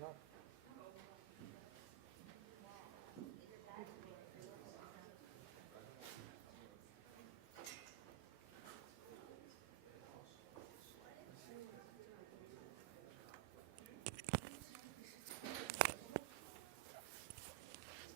not.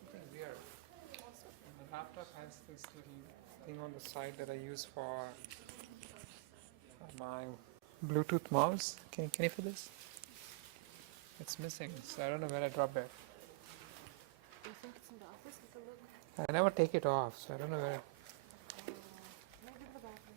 Something weird. And the laptop has this little thing on the side that I use for my Bluetooth mouse. Can you feel this? It's missing, so I don't know where I dropped it. Do you think it's in the office? Take a look. I never take it off, so I don't know where. Maybe in the bathroom.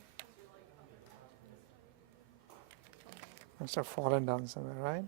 Must have fallen down somewhere, right?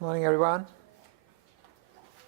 Morning, everyone.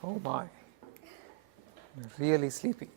Oh my, I'm really sleepy.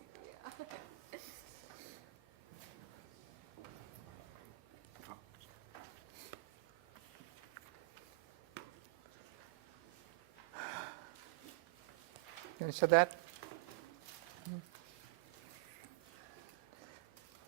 Can you shut that?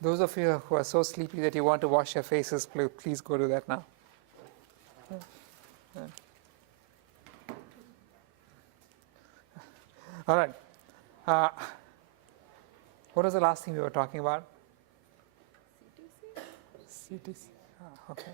Those of you who are so sleepy that you want to wash your faces, please go do that now. All right. What was the last thing we were talking about? CTC. Okay.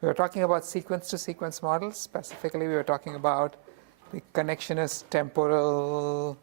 We were talking about sequence-to-sequence models. Specifically, we were talking about the connectionist temporal.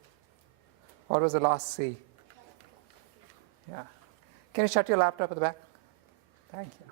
What was the last C? Yeah. Can you shut your laptop at the back? Thank you.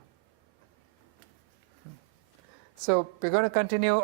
So we're going to continue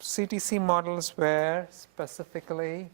CTC models where specifically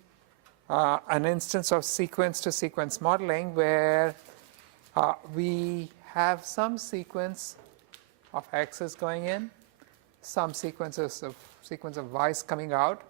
an instance of sequence-to-sequence modeling where we have some sequence of x's going in, some sequence of y's coming out,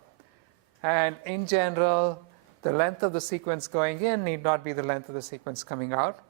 and in general the length of the sequence going in need not be the length of the sequence coming out.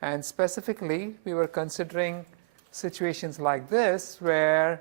And specifically we were considering situations like this where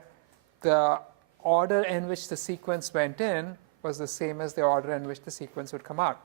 the order in which the sequence went in was the same as the order in which the sequence would come out,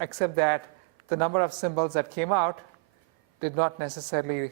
except that the number of symbols that came out did not necessarily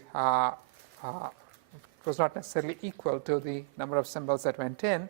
was not necessarily equal to the number of symbols that went in,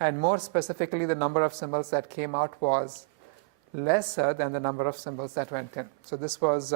and more specifically the number of symbols that came out was lesser than the number of symbols that went in. So this was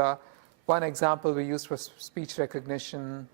one example we used for speech recognition.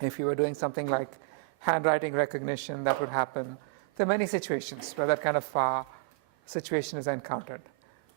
If you were doing something like handwriting recognition, that would happen. There are many situations where that kind of situation is encountered.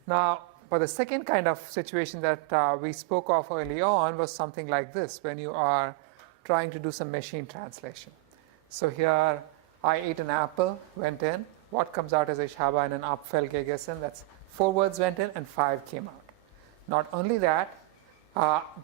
Now, but the second kind of situation that we spoke of early on was something like this, when you are trying to do some machine translation. So here, I ate an apple, went in. What comes out is ich habe einen Apfel gegessen. That's 4 words went in and 5 came out. Not only that,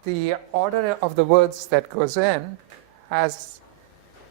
the order of the words that goes in is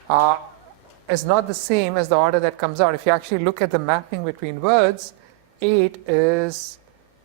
not the same as the order that comes out. If you actually look at the mapping between words, 8 is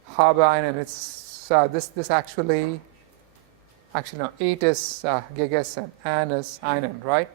habe einen. It's this actually no, 8 is gegessen, an is einen, right?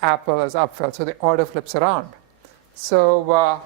Apple is Apfel, so the order flips around. So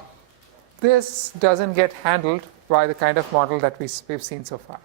this doesn't get handled by the kind of model that we've seen so far.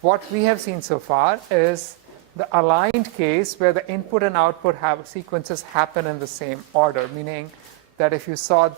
What we have seen so far is the aligned case where the input and output sequences happen in the same order, meaning that if you saw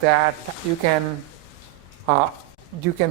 that you can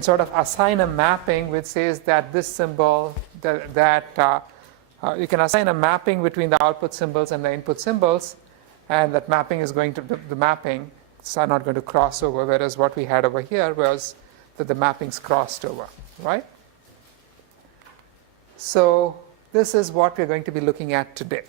sort of assign a mapping which says that this symbol you can assign a mapping between the output symbols and the input symbols, and that mapping is going to the mappings are not going to cross over, whereas what we had over here was that the mappings crossed over, right? So this is what we're going to be looking at today,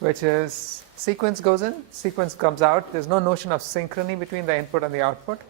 which is sequence goes in, sequence comes out. There's no notion of synchrony between the input and the output.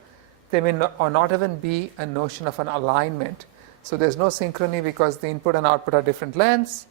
There may not even be a notion of an alignment. So there's no synchrony because the input and output are different lengths.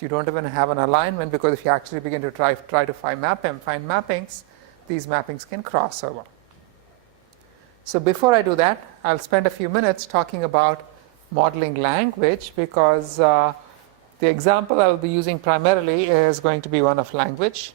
You don't even have an alignment because if you actually begin to try to find mappings, these mappings can cross over. So before I do that, I'll spend a few minutes talking about modeling language because the example I will be using primarily is going to be one of language,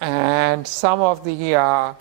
and some of the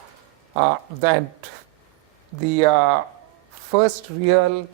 first real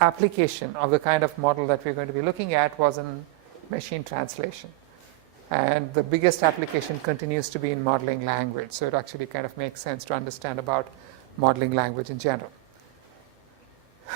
application of the kind of model that we're going to be looking at was in machine translation. And the biggest application continues to be in modeling language. So it actually kind of makes sense to understand about modeling language in general.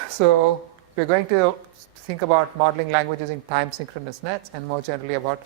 So we're going to think about modeling language using time synchronous nets and more generally about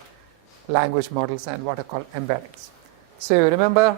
language models and what are called embeddings. So you remember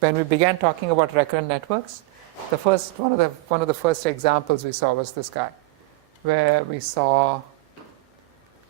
when we began talking about recurrent networks, one of the first examples we saw was this guy, where we saw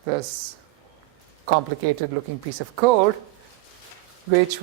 this complicated looking piece of code which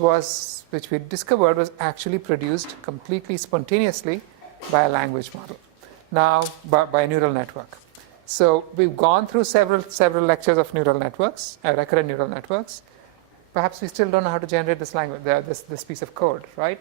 we discovered was actually produced completely spontaneously by a language model, now by a neural network. So we've gone through several lectures of neural networks, recurrent neural networks. Perhaps we still don't know how to generate this language, this piece of code, right?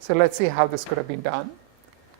So let's see how this could have been done,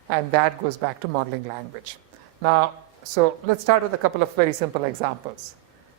and that goes back to modeling language. Now, so let's start with a couple of very simple examples.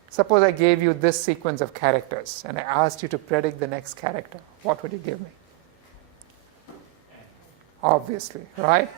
Suppose I gave you this sequence of characters, and I asked you to predict the next character. What would you give me? Obviously, right?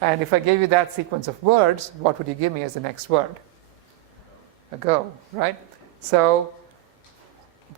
And if I gave you that sequence of words, what would you give me as the next word? A go, right? So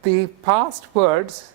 the past words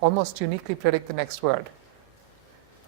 almost uniquely predict the next word.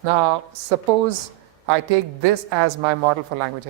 Now, suppose I take this as my model for language,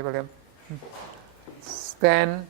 then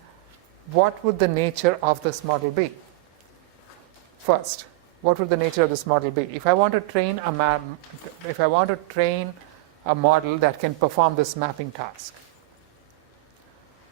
what would the nature of this model be? First, what would the nature of this model be? If I want to train a model that can perform this mapping task,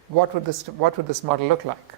what would this model look like?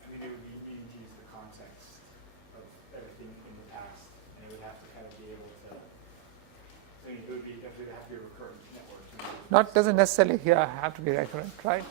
I mean, it would be needing to use the context of everything in the past, and it would have to kind of be able to. I mean, it would have to be a recurrent network. Doesn't necessarily have to be recurrent, right?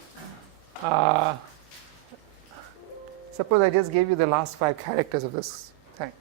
Suppose I just gave you the last 5 characters of this thing,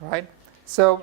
right? So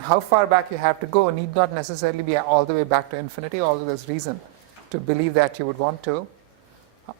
how far back you have to go need not necessarily be all the way back to infinity, although there's reason to believe that you would want to.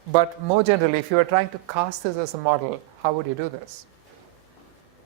But more generally, if you were trying to cast this as a model, how would you do this?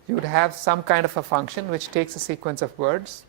You would have some kind of a function which takes a sequence of words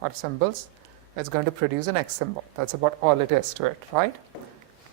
or symbols. It's going to produce an X symbol. That's about all it is to it, right?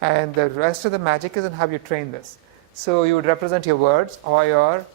And the rest of the magic is in how you train this. So you would represent your words or your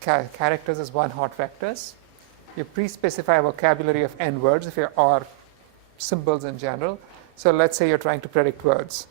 characters as one-hot vectors. You pre-specify a vocabulary of n words or symbols in general. So let's say you're trying to predict words.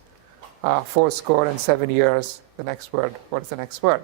7 years, the next word. What is the next word?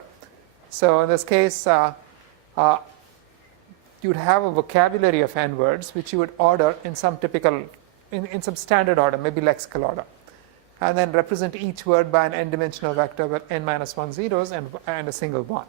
So in this case, you'd have a vocabulary of n words, which you would order in some in some standard order, maybe lexical order. And then represent each word by an n-dimensional vector with n-1 zeros and a single 1.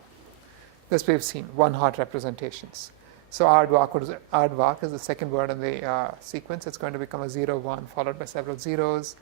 This we've seen, one-hot representations. So aardvark is the second word in the sequence. It's going to become a 0, 1, followed by several zeros.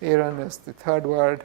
Aaron is the third word.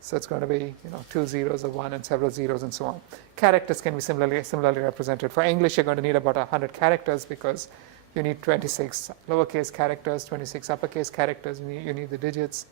So it's going to be 2 zeros, a 1, and several zeros, and so on. Characters can be similarly represented. For English, you're going to need about 100 characters because you need 26 lowercase characters, 26 uppercase characters. You need the digits,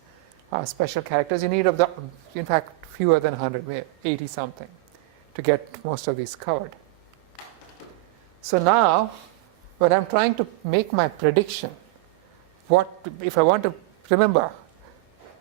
special characters. You need, in fact, fewer than 100, 80 something, to get most of these covered. So now, when I'm trying to make my prediction, if I want to remember,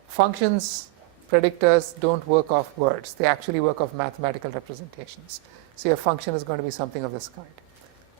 functions, predictors don't work off words. They actually work off mathematical representations. So your function is going to be something of this kind.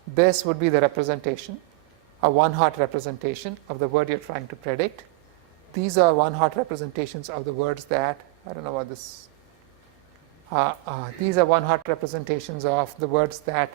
This would be the representation, a one-hot representation of the word you're trying to predict. These are one-hot representations of the words that, I don't know what this, these are one-hot representations of the words that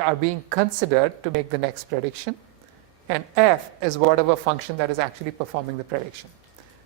are being considered to make the next prediction. And f is whatever function that is actually performing the prediction.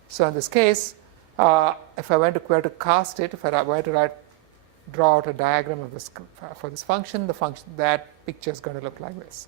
So in this case, if I were to cast it, if I were to draw out a diagram of this for this function, that picture is going to look like this.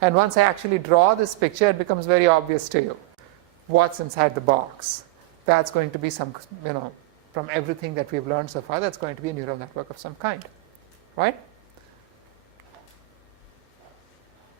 And once I actually draw this picture, it becomes very obvious to you what's inside the box. That's going to be some, from everything that we've learned so far, that's going to be a neural network of some kind, right?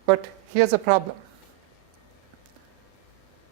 But here's a problem.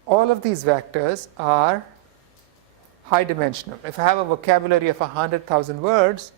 All of these vectors are high dimensional. If I have a vocabulary of 100,000 words,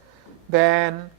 then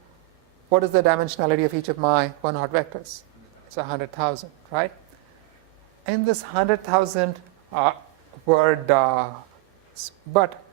what is the dimensionality of each of my one-hot vectors? It's 100,000, right? In this 100,000 word, but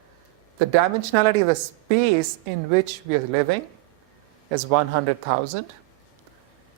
the dimensionality of the space in which we are living is 100,000.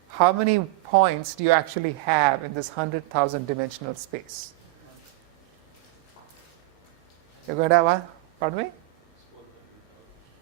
How many points do you actually have in this 100,000 dimensional space? You're going to have a, pardon me?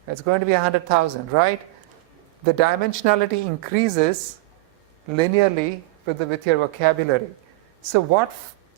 It's going to be 100,000, right? The dimensionality increases linearly with your vocabulary. So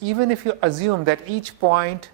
even if you assume that each point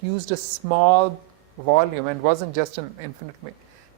used a small volume and wasn't just an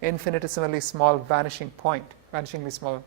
infinitesimally small vanishingly small.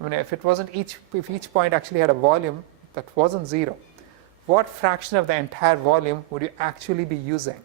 I mean, if each point actually had a volume that wasn't 0, what fraction of the entire volume would you actually be using?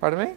Pardon me?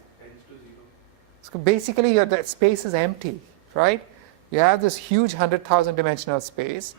So basically, the space is empty, right? You have this huge 100,000 dimensional space,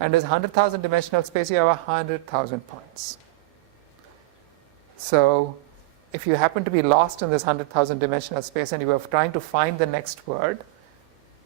and this 100,000 dimensional space, you have 100,000 points. So if you happen to be lost in this 100,000 dimensional space and you are trying to find the next word,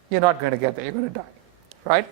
you're not going to get there. You're going to die, right?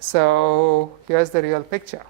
So here's the real picture.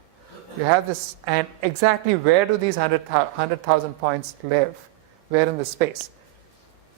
You have this, and exactly where do these 100,000 points live? Where in the space?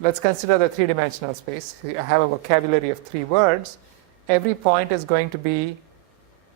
Let's consider the three-dimensional space. I have a vocabulary of 3 words. Every point is going to be,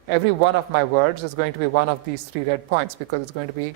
every one of my words is going to be one of these 3 red points, because it's going to be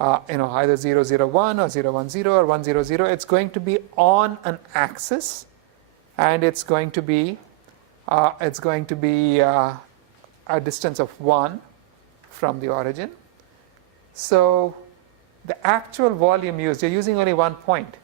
either 001 or 010 or 100. It's going to be on an axis, and it's going to be a distance of 1 from the origin. So the actual volume used, you're using only 1 point.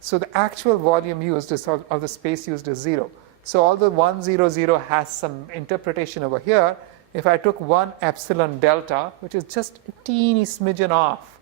So the actual volume used of the space used is 0. So although 100 has some interpretation over here, if I took 1 epsilon delta, which is just a teeny smidgen off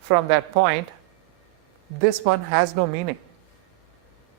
from that point, this one has no meaning.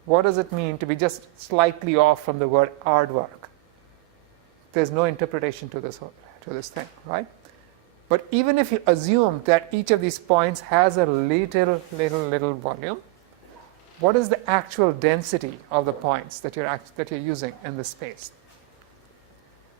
What does it mean to be just slightly off from the word aardvark? There's no interpretation to this thing, right? But even if you assume that each of these points has a little volume, what is the actual density of the points that you're using in the space?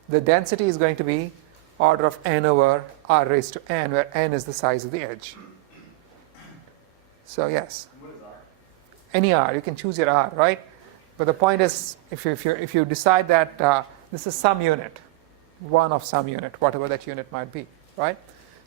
The density is going to be order of n over r raised to n, where n is the size of the edge. So yes. What is R? Any r, you can choose your r, right? But the point is, if you decide that this is some unit, 1 of some unit, whatever that unit might be, right?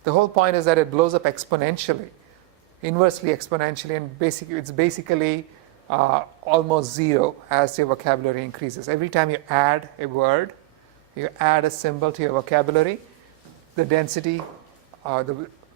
The whole point is that it blows up exponentially, inversely exponentially, and it's basically almost 0 as your vocabulary increases. Every time you add a word, you add a symbol to your vocabulary, the density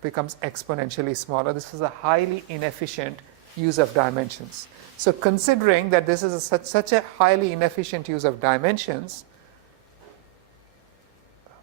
becomes exponentially smaller. This is a highly inefficient use of dimensions. So considering that this is such a highly inefficient use of dimensions,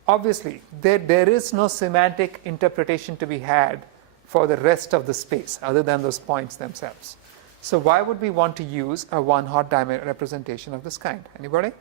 obviously there is no semantic interpretation to be had for the rest of the space other than those points themselves. So why would we want to use a one-hot representation of this kind? Anybody?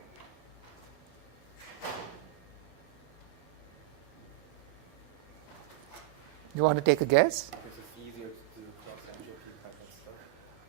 You want to take a guess?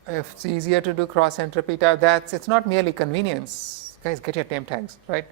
If it's easier to do cross entropy type, it's not merely convenience. Guys, get your name tags, right?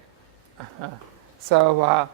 So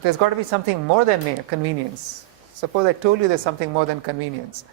there's got to be something more than convenience. Suppose I told you there's something more than convenience.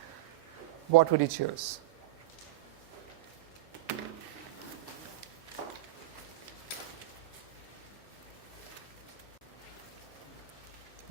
What would you choose?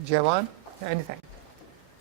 Jawan? Anything?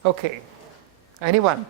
Okay. Anyone?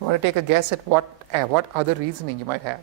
You want to take a guess at what other reasoning you might have?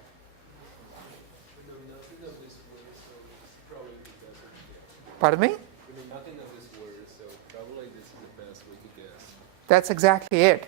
Pardon me? Nothing of this word, so probably this is the best we could guess. That's exactly it.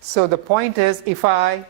So the point is, if I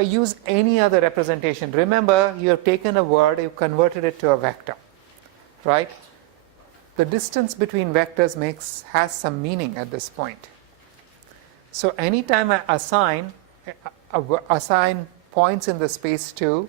use any other representation, remember you have taken a word, you've converted it to a vector, right? The distance between vectors has some meaning at this point. So anytime I assign points in the space to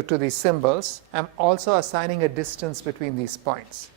to these symbols, I'm also assigning a distance between these points.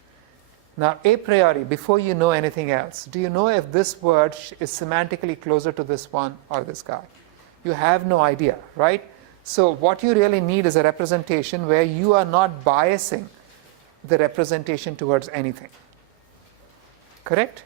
Now, a priori, before you know anything else, do you know if this word is semantically closer to this one or this guy? You have no idea, right? So what you really need is a representation where you are not biasing the representation towards anything. Correct?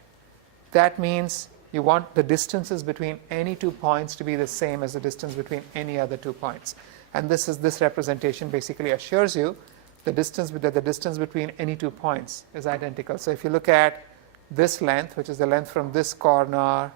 That means you want the distances between any 2 points to be the same as the distance between any other 2 points. And this representation basically assures you the distance between any 2 points is identical. So if you look at this length, which is the length from this corner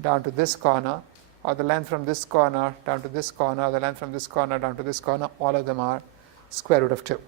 down to this corner, or the length from this corner down to this corner, or the length from this corner down to this corner, all of them are square root of 2,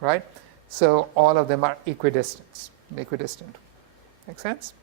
right? So all of them are equidistant. Make sense?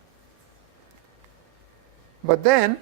But then,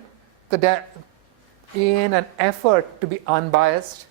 in an effort to be unbiased,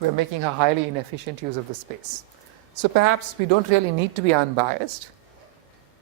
we're making a highly inefficient use of the space. So perhaps we don't really need to be unbiased,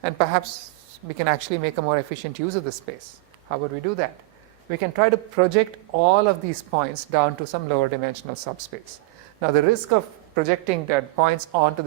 and perhaps we can actually make a more efficient use of the space. How would we do that? We can try to project all of these points down to some lower dimensional subspace. Now, the risk of projecting that points onto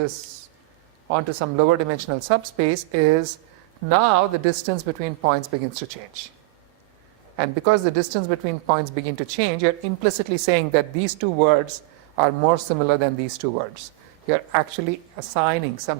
some lower dimensional subspace is now the distance between points begins to change. And because the distance between points begin to change, you're implicitly saying that these 2 words are more similar than these 2 words. You're actually assigning some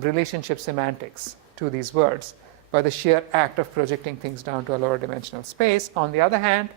relationship semantics to these words by the sheer act of projecting things down to a lower dimensional space. On the other hand,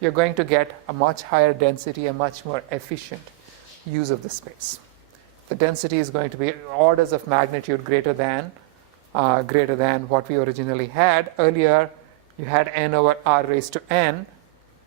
you're going to get a much higher density, a much more efficient use of the space. The density is going to be orders of magnitude greater than what we originally had. Earlier, you had n over r raised to n.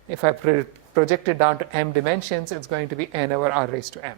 If I project it down to m dimensions, it's going to be n over r raised to m,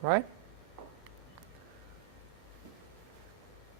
right?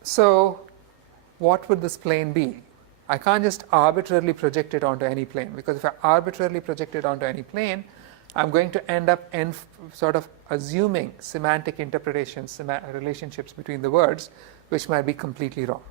So what would this plane be? I can't just arbitrarily project it onto any plane, because if I arbitrarily project it onto any plane, I'm going to end up sort of assuming semantic interpretations, relationships between the words, which might be completely wrong.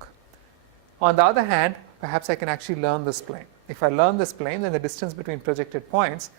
On the other hand, perhaps I can actually learn this plane. If I learn this plane, then the distance between projected points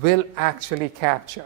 will actually capture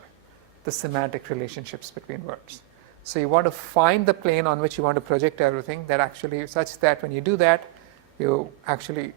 the semantic relationships between words. So you want to find the plane on which you want to project everything, that actually such that when you do that, you actually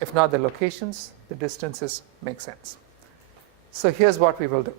if not the locations, the distances make sense. So here's what we will do.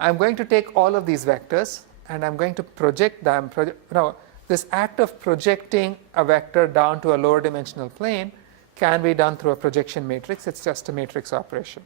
I'm going to take all of these vectors and I'm going to project them. Now, this act of projecting a vector down to a lower dimensional plane can be done through a projection matrix. It's just a matrix operation,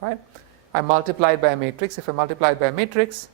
right? I multiply it by a matrix. If I multiply it by a matrix,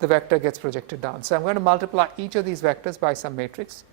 the vector gets projected down. So I'm going to multiply each of these vectors by some matrix,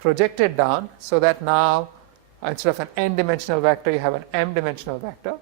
project it down so that now instead of an n-dimensional vector, you have an m-dimensional vector.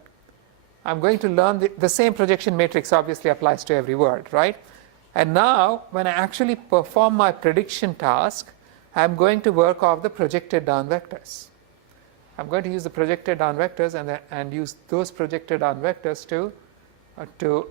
I'm going to learn the same projection matrix obviously applies to every word, right? And now, when I actually perform my prediction task, I'm going to work off the projected down vectors. I'm going to use the projected down vectors and use those projected down vectors to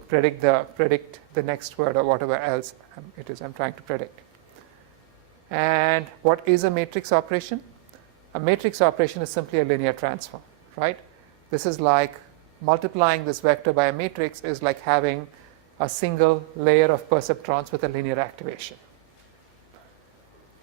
predict the next word or whatever else it is I'm trying to predict. And what is a matrix operation? A matrix operation is simply a linear transform, right? This is like multiplying this vector by a matrix is like having a single layer of perceptrons with a linear activation.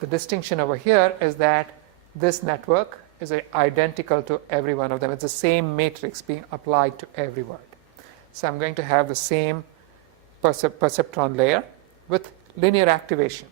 The distinction over here is that this network is identical to every one of them. It's the same matrix being applied to every word. So I'm going to have the same perceptron layer with linear activation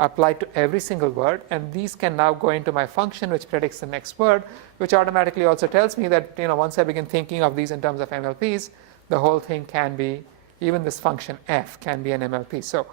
applied to every single word, and these can now go into my function which predicts the next word, which automatically also tells me that once I begin thinking of these in terms of MLPs, the whole thing can be, even this function f can be an MLP. So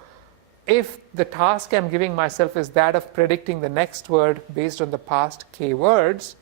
if the task I'm giving myself is that of predicting the next word based on the past k words,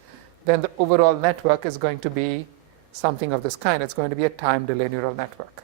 then the overall network is going to be something of this kind. It's going to be a time delay neural network.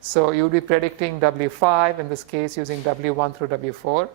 So you would be predicting W5 in this case using W1 through W4,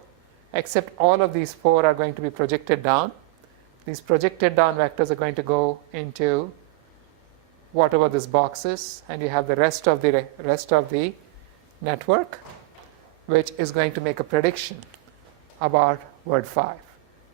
except all of these 4 are going to be projected down. These projected down vectors are going to go into whatever this box is, and you have the rest of the network, which is going to make a prediction about word 5.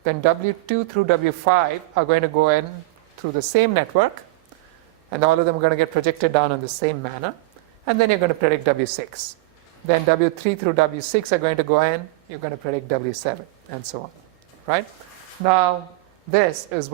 Then W2 through W5 are going to go in through the same network, and all of them are going to get projected down in the same manner, and then you're going to predict W6. Then W3 through W6 are going to go in, you're going to predict W7, and so on, right? Now, this is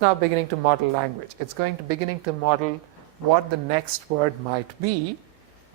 now beginning to model language. It's beginning to model what the next word might be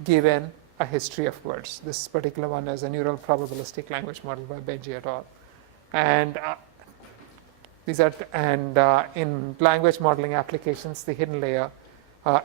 given a history of words. This particular one is a neural probabilistic language model by Benji et al. And in language modeling applications, the hidden layer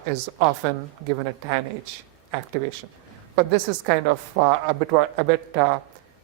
is often given a tanh activation. But this is kind of a bit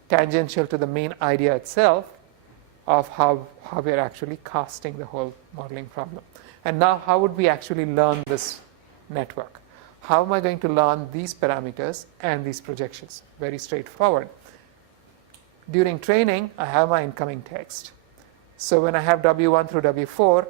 tangential to the main idea itself of how we are actually casting the whole modeling problem. And now, how would we actually learn this network? How am I going to learn these parameters and these projections? Very straightforward. During training, I have my incoming text. So when I have W1 through W4,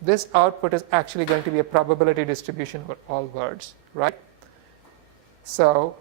this output is actually going to be a probability distribution for all words, right? So,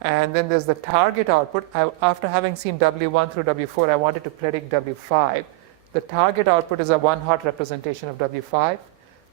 and then there's the target output. After having seen W1 through W4, I wanted to predict W5. The target output is a one-hot representation of W5.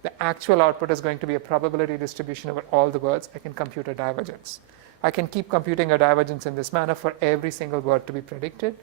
The actual output is going to be a probability distribution over all the words. I can compute a divergence. I can keep computing a divergence in this manner for every single word to be predicted,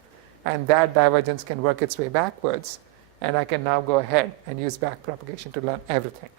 and that divergence can work its way backwards, and I can now go ahead and use backpropagation to learn everything.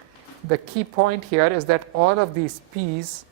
The key point here is that all of these P's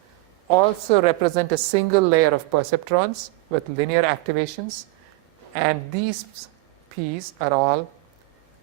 also represent a single layer of perceptrons with linear activations, and these P's are all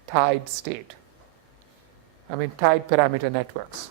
tied state. I mean tied parameter networks,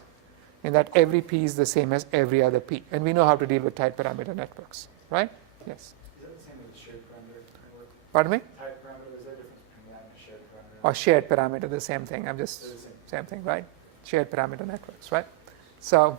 in that every P is the same as every other P. And we know how to deal with tied parameter networks, right? Yes? Is that the same with shared parameter network? Pardon me? Type parameter, is there a difference between that and a shared parameter? Or shared parameter, the same thing. They're the same. Same thing, right? Shared parameter networks, right? So,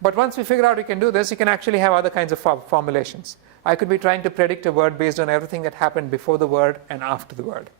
but once we figure out we can do this, you can actually have other kinds of formulations. I could be trying to predict a word based on everything that happened before the word and after the word.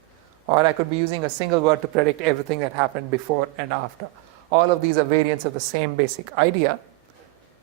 Or I could be using a single word to predict everything that happened before and after. All of these are variants of the same basic idea.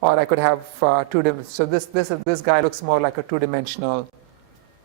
Or I could have so this guy looks more like a two-dimensional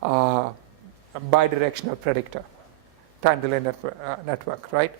bidirectional predictor, time delay network, right?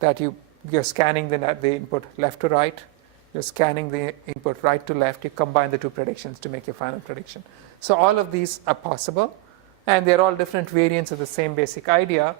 That you're scanning the input left to right, you're scanning the input right to left, you combine the two predictions to make your final prediction. So all of these are possible, and they're all different variants of the same basic idea.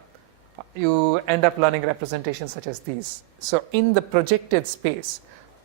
You end up learning representations such as these. So in the projected space,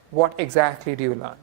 what exactly do you learn?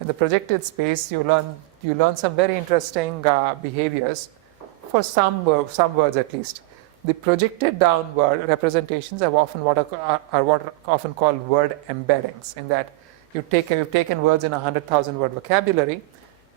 In the projected space, you learn some very interesting behaviors for some words at least. The projected downward representations are often what are often called word embeddings, in that you've taken words in a 100,000 word vocabulary,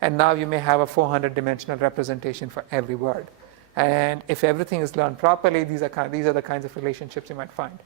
and now you may have a 400 dimensional representation for every word. And if everything is learned properly, these are the kinds of relationships you might find.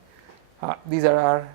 These are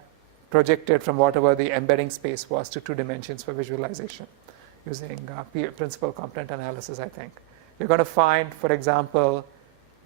projected from whatever the embedding space was to 2 dimensions for visualization using principal component analysis, I think. You're going to find, for example,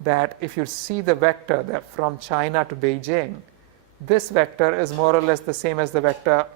that if you see the vector that from China to Beijing, this vector is more or less the same as the vector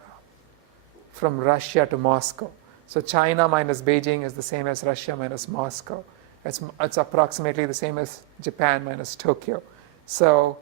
from Russia to Moscow. So China minus Beijing is the same as Russia minus Moscow. It's approximately the same as Japan minus Tokyo. So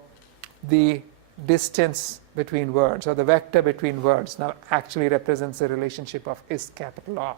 the distance between words, or the vector between words, now actually represents the relationship of is capital of.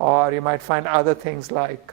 Or you might find other things like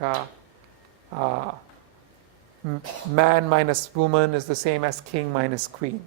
man minus woman is the same as king minus queen.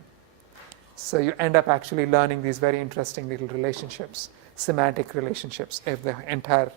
So you end up actually learning these very interesting little relationships, semantic relationships, if the entire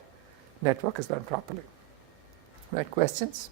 network is learned properly. Right, questions?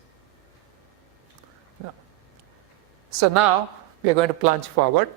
No. So now we are going to plunge forward,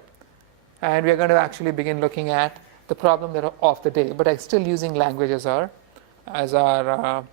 and we are going to actually begin looking at the problem that of the day, but I'm still using language as our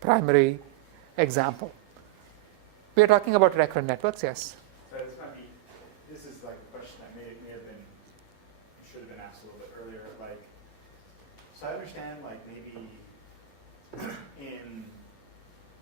primary example. We are talking about recurrent networks, yes? So this is like a question that may have been, should have been asked a little bit earlier. Like, so I understand, like, maybe in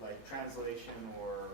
like translation or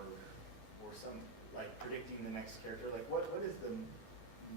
some like predicting the next character, like what is the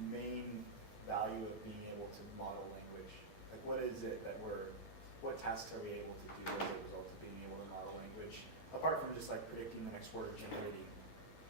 main value of being able to model language? Like, what is it that what tasks are we able to do as a result of being able to model language, apart from just like predicting the next word or generating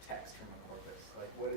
text from a corpus?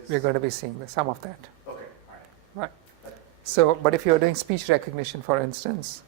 we're going to be seeing some of that. Okay, all right. Right. So, but if you're doing speech recognition, for instance,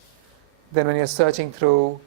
then when you're searching through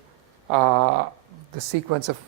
the sequence of,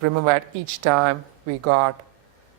remember at each time we got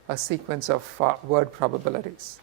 a sequence of word probabilities.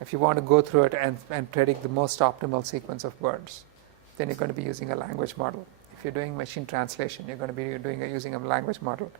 If you want to go through it and predict the most optimal sequence of words, then you're going to be using a language model. If you're doing machine translation, you're going to be using a language model.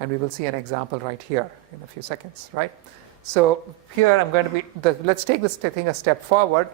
And we will see an example right here in a few seconds, right? So here I'm going to be, let's take this thing a step forward.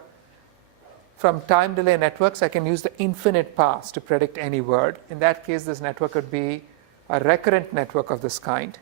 From time delay networks, I can use the infinite paths to predict any word. In that case, this network would be a recurrent network of this kind.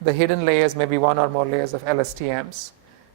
The hidden layers may be one or more layers of LSTMs.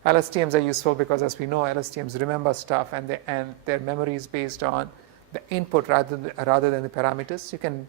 LSTMs are useful because, as we know, LSTMs remember stuff, and their memory is based on the input rather than the parameters. You can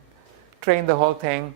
train the whole thing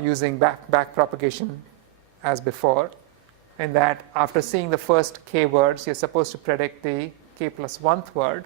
using back propagation as before, and that after seeing the first k words, you're supposed to predict the k plus 1th word,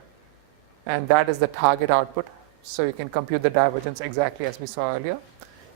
and that is the target output. So you can compute the divergence exactly as we saw earlier,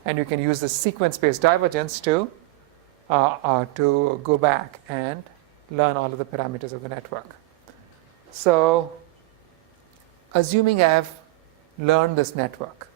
and you can use the sequence-based divergence to go back and learn all of the parameters of the network. So assuming I have learned this network,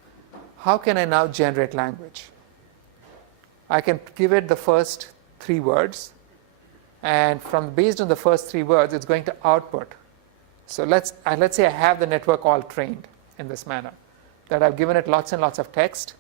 how can I now generate language? I can give it the first 3 words, and based on the first 3 words, it's going to output. So let's say I have the network all trained in this manner, that I've given it lots and lots of text,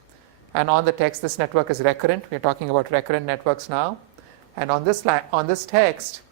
and on the text, this network is recurrent. We're talking about recurrent networks now. And on this text,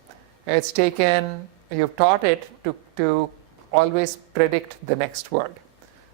it's taken, you've taught it to always predict the next word.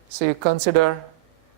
So you consider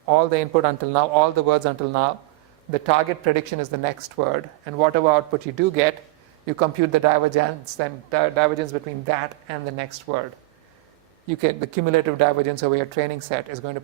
all the input until now, all the words until now. The target prediction is the next word, and whatever output you do get, you compute the divergence, then divergence between that and the next word. The cumulative divergence over your training set is going to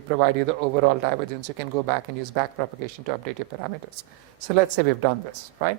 provide you the overall divergence. You can go back and use back propagation to update your parameters. So let's say we've done this, right?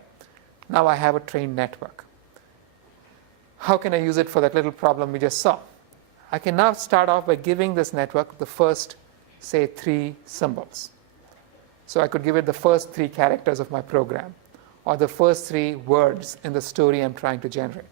Now I have a trained network. How can I use it for that little problem we just saw? I can now start off by giving this network the first, say, 3 symbols. So I could give it the first 3 characters of my program, or the first 3 words in the story I'm trying to generate.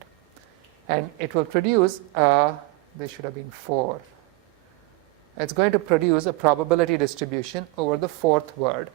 And it will produce, there should have been 4. It's going to produce a probability distribution over the 4th word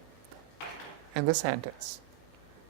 in the sentence.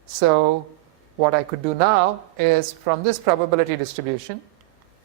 So what I could do now is, from this probability distribution,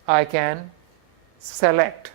I can select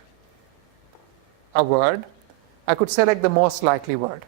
a word. I could select the most likely word.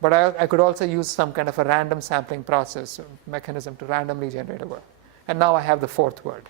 But I could also use some kind of a random sampling process mechanism to randomly generate a word. And now I have the 4th word.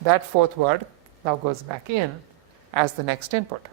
That 4th word now goes back in as the next input.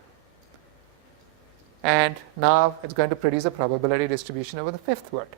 And now it's going to produce a probability distribution over the 5th word.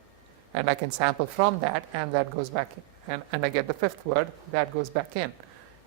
And I can sample from that, and that goes back in. And I get the 5th word, that goes back in.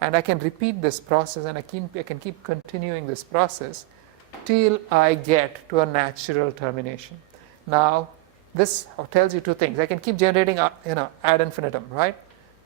And I can repeat this process, and I can keep continuing this process till I get to a natural termination. Now, this tells you 2 things. I can keep generating, ad infinitum, right?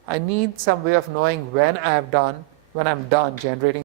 I need some way of knowing when I'm done generating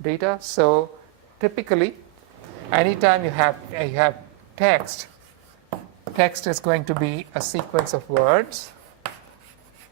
data. So typically, anytime you have text is going to be a sequence of words,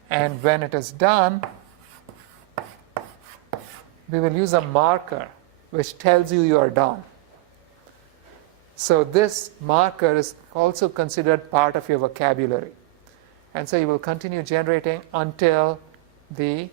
and when it is done, we will use a marker which tells you are done. So this marker is also considered part of your vocabulary. And so you will continue generating until the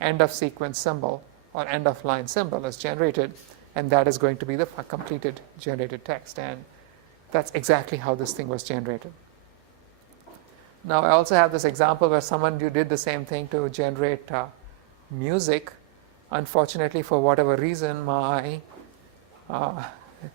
end of sequence symbol or end of line symbol is generated, and that is going to be the completed generated text. And that's exactly how this thing was generated. Now I also have this example where someone did the same thing to generate music. Unfortunately, for whatever reason, my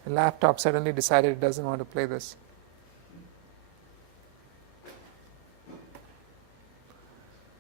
laptop suddenly decided it doesn't want to play this.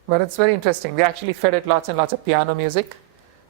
But it's very interesting. They actually fed it lots and lots of piano music,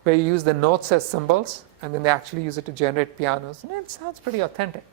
where you use the notes as symbols, and then they actually use it to generate pianos. And it sounds pretty authentic,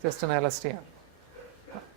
just an LSTM.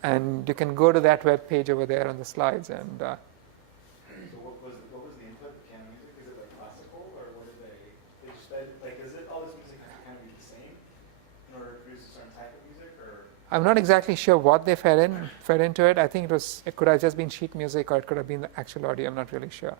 And you can go to that web page over there on the slides. And So what was the input? Piano music? Is it like classical, or what did they just fed, like, is it all this music have to kind of be the same in order to produce a certain type of music, or I'm not exactly sure what they fed into it. I think it could have just been sheet music, or it could have been the actual audio. I'm not really sure.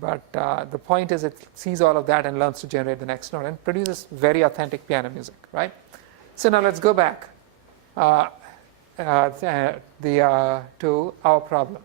But the point is, it sees all of that and learns to generate the next note and produces very authentic piano music, right? So now let's go back to our problem.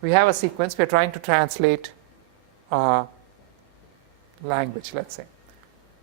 We have a sequence. We're trying to translate language, let's say.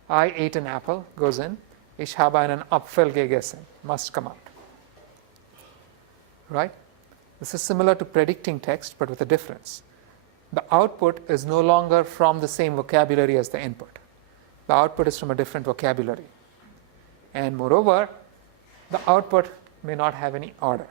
I ate an apple, goes in. Ich habe einen Apfel gegessen, must come out. Right? This is similar to predicting text, but with a difference. The output is no longer from the same vocabulary as the input. The output is from a different vocabulary. And moreover, the output may not have any order.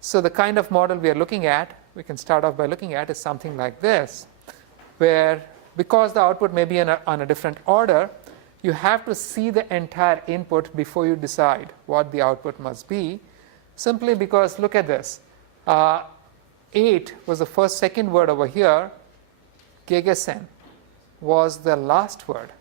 So the kind of model we are looking at, we can start off by looking at, is something like this, where because the output may be on a different order, you have to see the entire input before you decide what the output must be, simply because, look at this. 8 was the second word over here. Gegessen was the last word.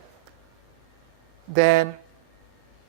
Then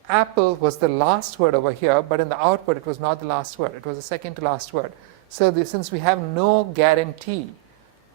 apple was the last word over here, but in the output it was not the last word. It was the second to last word. So since we have no guarantee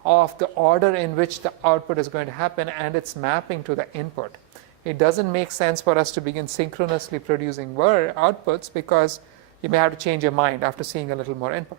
of the order in which the output is going to happen and its mapping to the input, it doesn't make sense for us to begin synchronously producing word outputs, because you may have to change your mind after seeing a little more input.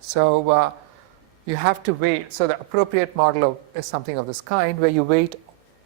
So you have to wait. So the appropriate model is something of this kind, where you wait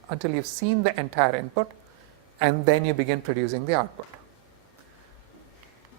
until you've seen the entire input, and then you begin producing the output.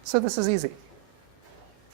So this is easy.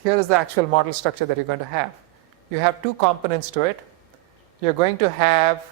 Here is the actual model structure that you're going to have. You have two components to it. You're going to have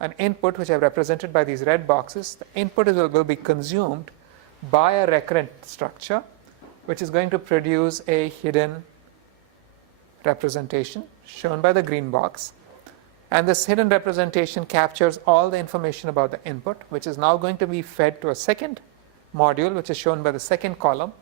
an input, which I've represented by these red boxes. The input will be consumed by a recurrent structure, which is going to produce a hidden representation shown by the green box. And this hidden representation captures all the information about the input, which is now going to be fed to a second module, which is shown by the second column,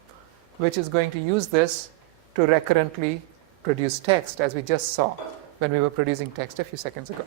which is going to use this to recurrently produce text, as we just saw when we were producing text a few seconds ago.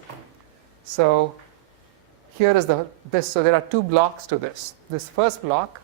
So here is this. So there are two blocks to this. This first block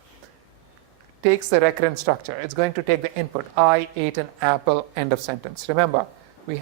takes the recurrent structure. It's going to take the input, I ate an apple, end of sentence. Remember, we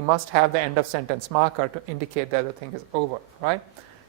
must have the end of sentence marker to indicate that the thing is over, right?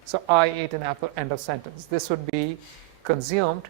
So I ate an apple, end of sentence. This would be consumed,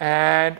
and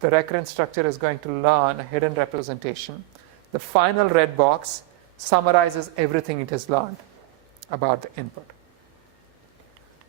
the recurrent structure is going to learn a hidden representation. The final red box summarizes everything it has learned about the input.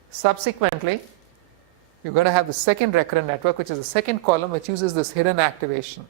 Subsequently, you're going to have the second recurrent network, which is the second column, which uses this hidden activation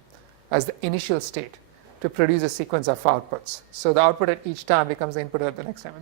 as the initial state to produce a sequence of outputs. So the output at each time becomes the input at the next time.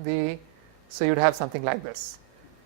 So you'd have something like this.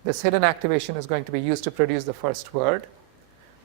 This hidden activation is going to be used to produce the first word.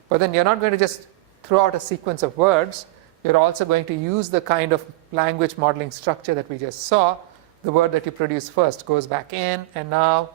But then you're not going to just throw out a sequence of words. You're also going to use the kind of language modeling structure that we just saw. The word that you produce first goes back in, and now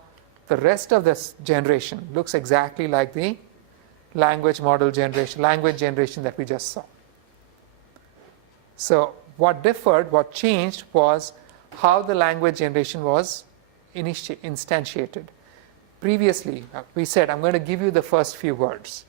the rest of this generation looks exactly like the language generation that we just saw. So what changed was how the language generation was instantiated. Previously, we said, I'm going to give you the first few words.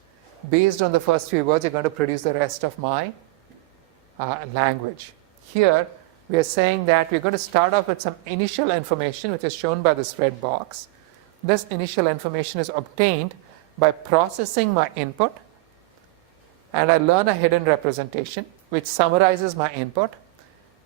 Based on the first few words, you're going to produce the rest of my language. Here, we are saying that we're going to start off with some initial information, which is shown by this red box. This initial information is obtained by processing my input, and I learn a hidden representation which summarizes my input.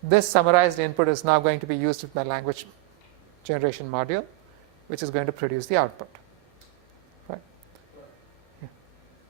This summarized input is now going to be used with my language generation module, which is going to produce the output. Right? Yeah.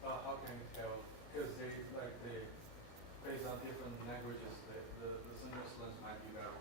How can you tell? Because based on different languages, the syntax length might be better.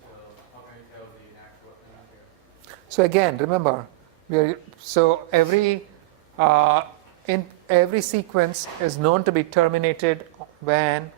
So how can you tell the actual thing here? So again, remember, every sequence is known to be terminated when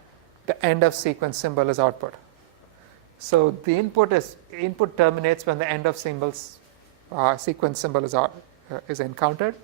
the end of sequence symbol is output. So the input terminates when the end of sequence symbol is encountered.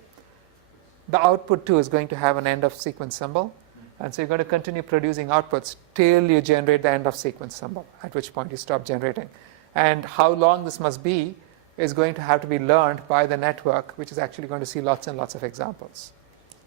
The output too is going to have an end of sequence symbol, and so you're going to continue producing outputs till you generate the end of sequence symbol, at which point you stop generating. And how long this must be is going to have to be learned by the network, which is actually going to see lots and lots of examples.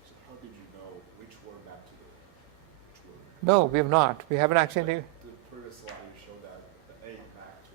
So how did you know No, we have not. We haven't actually. The previous slide you showed that the 8 back to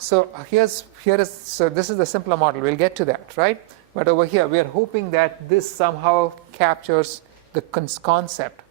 gigaseconds. So this is the simpler model. We'll get to that, right? But over here, we are hoping that this somehow captures the concept,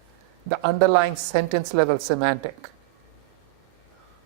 the underlying sentence level semantic,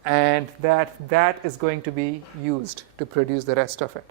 and that is going to be used to produce the rest of it.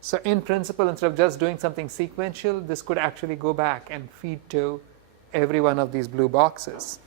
So in principle, instead of just doing something sequential, this could actually go back and feed to every one of these blue boxes.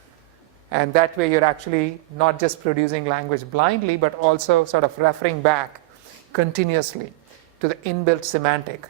And that way you're actually not just producing language blindly, but also sort of referring back continuously to the inbuilt semantic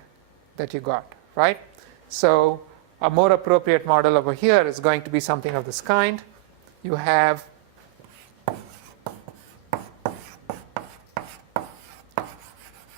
that you got, right? So a more appropriate model over here is going to be something of this kind. You have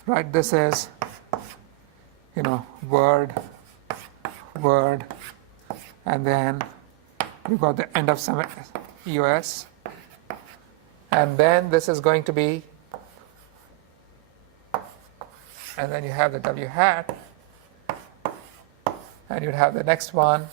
right, this is, word, and then you've got the end of some EOS, and then this is going to be, and then you have the W hat, and you'd have the next one,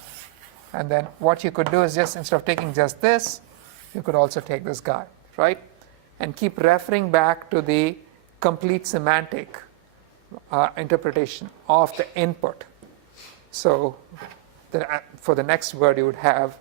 and then what you could do is just, instead of taking just this, you could also take this guy, right? And keep referring back to the complete semantic interpretation of the input. So for the next word, you would have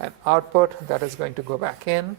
an output that is going to go back in,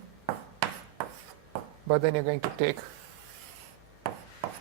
but then you're going to take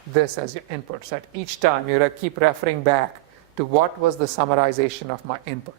this as your input. So at each time, you keep referring back to what was the summarization of my input.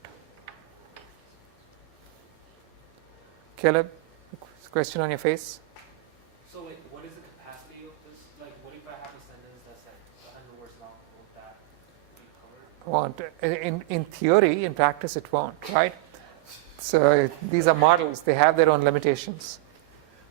Caleb, question on your face? So wait, what is the capacity of this? Like, what if I have a sentence that's like 100 words long? Won't that be covered? Won't. In theory, in practice, it won't, right? So these are models. They have their own limitations.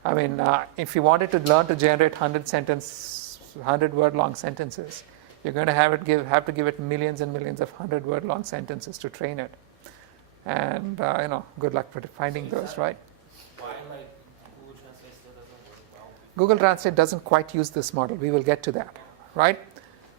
I mean, if you wanted to learn to generate 100 word long sentences, you're going to have to give it millions and millions of 100 word long sentences to train it. And good luck finding those, right? Why, like, Google Translate still doesn't work well? Google Translate doesn't quite use this model. We will get to that, right?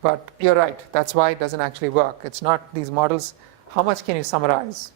But you're right. That's why it doesn't actually work. It's not these models. How much can you summarize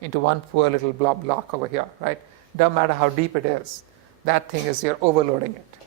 into one poor little block over here, right? Doesn't matter how deep it is. That thing is, you're overloading it.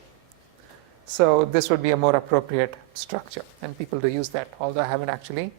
So this would be a more appropriate structure, and people do use that, although I haven't actually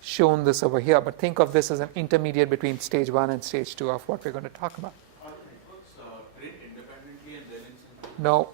shown this over here. But think of this as an intermediate between stage 1 and stage 2 of what we're going to talk about. Are networks trained independently and then in synchronous? No,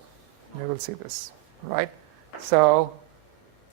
you will see this, right? So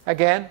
again,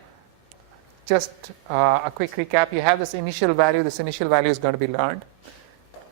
just a quick recap. You have this initial value. This initial value is going to be learned.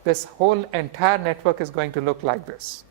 This whole entire network is going to look like this.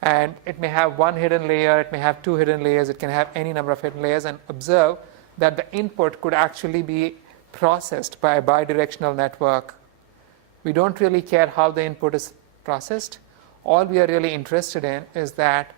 And it may have one hidden layer, it may have two hidden layers, it can have any number of hidden layers, and observe that the input could actually be processed by a bidirectional network. We don't really care how the input is processed. All we are really interested in is that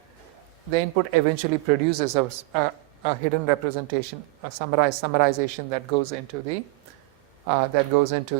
the input eventually produces a hidden representation, a summarization that goes into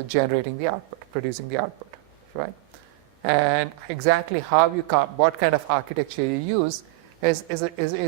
generating the output, producing the output, right? And exactly how you what kind of architecture you use is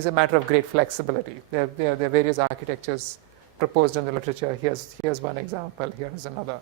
a matter of great flexibility. There are various architectures proposed in the literature. Here's one example. Here is another.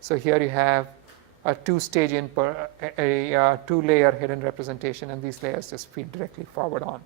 So here you have a two-stage input, a two-layer hidden representation, and these layers just feed directly forward on.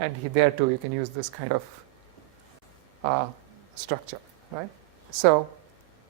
And there too, you can use this kind of structure, right? So,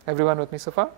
everyone with me so far?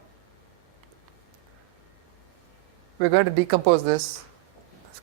We're going to decompose this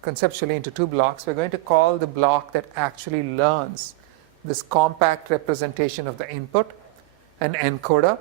conceptually into two blocks. We're going to call the block that actually learns this compact representation of the input an encoder.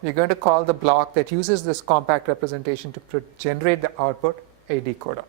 We're going to call the block that uses this compact representation to generate the output a decoder.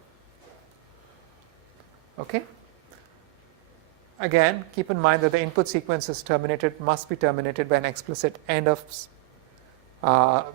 Okay? Again, keep in mind that the input sequence is must be terminated by an explicit end of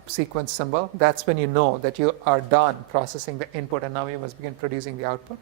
sequence symbol. That's when you know that you are done processing the input and now you must begin producing the output.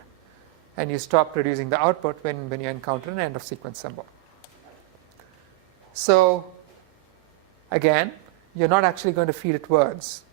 And you stop producing the output when you encounter an end of sequence symbol. So again, you're not actually going to feed it words.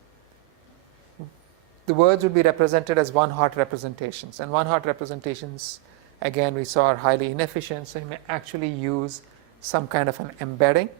The words would be represented as one-hot representations. And one-hot representations, again, we saw are highly inefficient. So you may actually use some kind of an embedding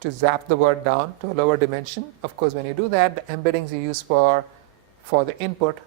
to zap the word down to a lower dimension. Of course, when you do that, the embeddings you use for for the input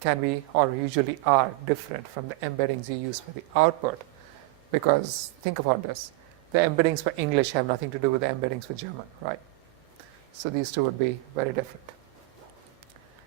can be, or usually are, different from the embeddings you use for the output. Because think about this, the embeddings for English have nothing to do with the embeddings for German, right? So these two would be very different.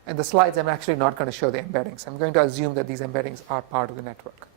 In the slides, I'm actually not going to show the embeddings. I'm going to assume that these embeddings are part of the network.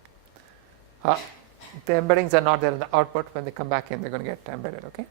The embeddings are not there in the output. When they come back in, they're going to get embedded, okay?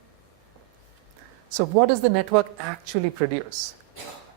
So what does the network actually produce?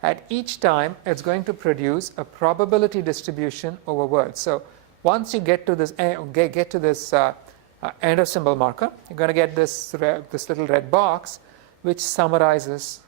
At each time, it's going to produce a probability distribution over words. So once you get to this end of symbol marker, you're going to get this little red box, which summarizes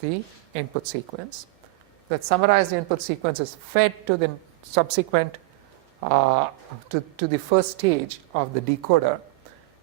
the input sequence. That summarized input sequence is fed to the subsequent to the first stage of the decoder,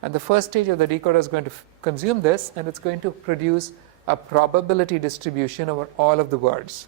and the first stage of the decoder is going to consume this, and it's going to produce a probability distribution over all of the words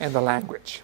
in the language.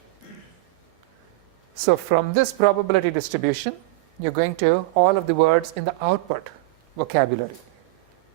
So from this probability distribution, you're going to all of the words in the output vocabulary,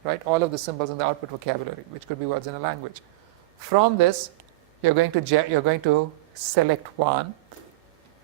right? All of the symbols in the output vocabulary, which could be words in a language. From this, you're going to select one,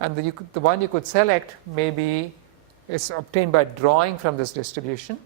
and the one you could select maybe is obtained by drawing from this distribution.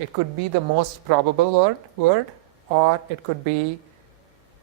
It could be the most probable word, or it could be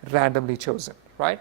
randomly chosen, right?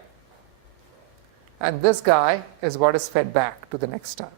And this guy is what is fed back to the next time.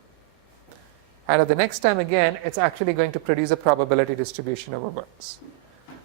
And at the next time again, it's actually going to produce a probability distribution over words.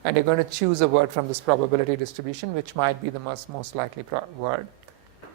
And you're going to choose a word from this probability distribution, which might be the most likely word.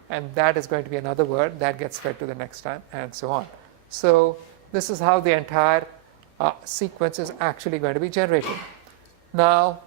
And that is going to be another word that gets fed to the next time, and so on. So this is how the entire sequence is actually going to be generated. Now,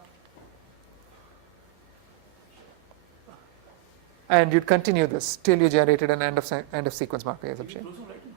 and you'd continue this till you generated an end of sequence marker. Yes, Abhishek?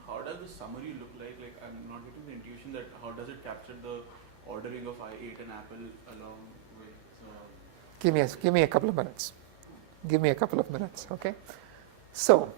How does the summary look like? Like, I'm not getting the intuition that how does it capture the ordering of I ate an apple along with. Give me a couple of minutes. Give me a couple of minutes, okay? So,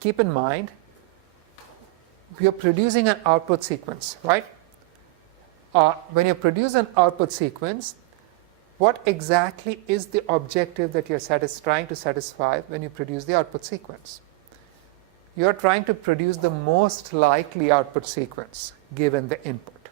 keep in mind, we are producing an output sequence, right? When you produce an output sequence, what exactly is the objective that you're trying to satisfy when you produce the output sequence? You're trying to produce the most likely output sequence given the input.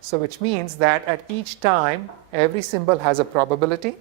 So which means that at each time, every symbol has a probability,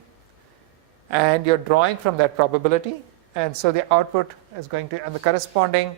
and you're drawing from that probability, and so the output is going to, and the corresponding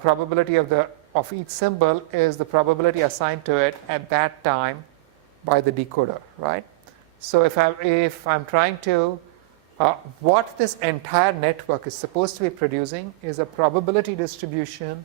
probability of each symbol is the probability assigned to it at that time by the decoder, right? So if I'm trying to, what this entire network is supposed to be producing is a probability distribution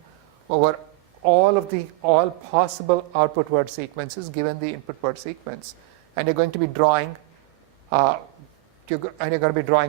over all possible output word sequences given the input word sequence, and you're going to be drawing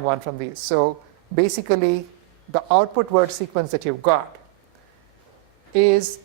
one from these. So basically, the output word sequence that you've got has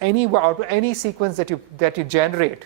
any sequence that you generate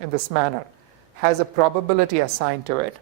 in this manner has a probability assigned to it,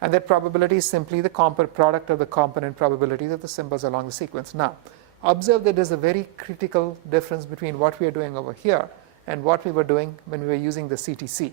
and that probability is simply the product of the component probabilities of the symbols along the sequence. Now, observe that there's a very critical difference between what we are doing over here and what we were doing when we were using the CTC,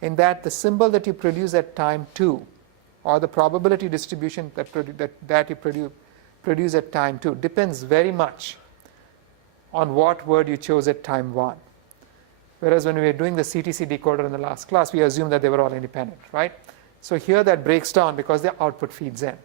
in that the symbol that you produce at time 2, or the probability distribution that you produce at time 2, depends very much on what word you chose at time 1. Whereas when we were doing the CTC decoder in the last class, we assumed that they were all independent, right? So here that breaks down because the output feeds in.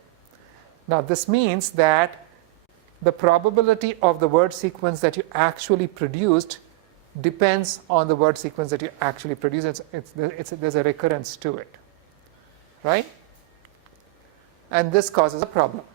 Now this means that the probability of the word sequence that you actually produced depends on the word sequence that you actually produced. There's a recurrence to it, right? And this causes a problem.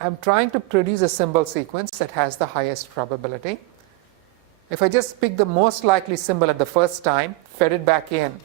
I'm trying to produce a symbol sequence that has the highest probability. If I just pick the most likely symbol at the first time, fed it back in,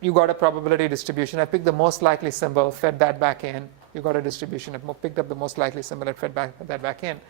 you got a probability distribution. I picked the most likely symbol, fed that back in, you got a distribution. I picked up the most likely symbol and fed that back in.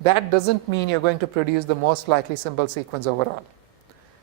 That doesn't mean you're going to produce the most likely symbol sequence overall.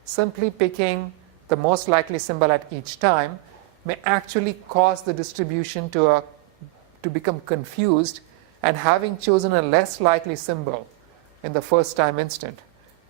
Simply picking the most likely symbol at each time may actually cause the distribution to become confused, and having chosen a less likely symbol in the first time instant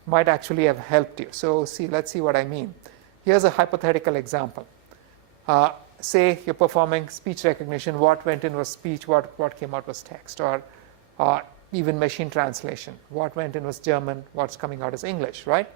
might actually have helped you. So let's see what I mean. Here's a hypothetical example. Say you're performing speech recognition, what went in was speech, what came out was text, or even machine translation. What went in was German, what's coming out is English, right?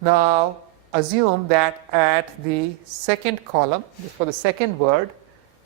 Now, assume that at the second column, for the second word,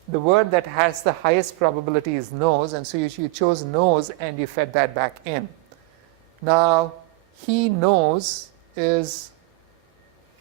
the word that has the highest probability is nose, and so you chose nose and you fed that back in. Now, he knows is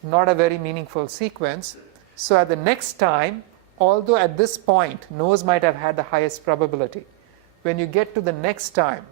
not a very meaningful sequence, so at the next time, although at this point nose might have had the highest probability, when you get to the next time,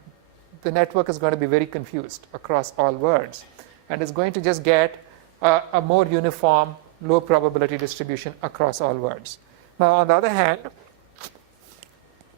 the network is going to be very confused across all words, and is going to just get a more uniform low probability distribution across all words. Now, on the other hand,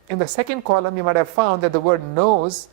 in the second column, you might have found that the word nose,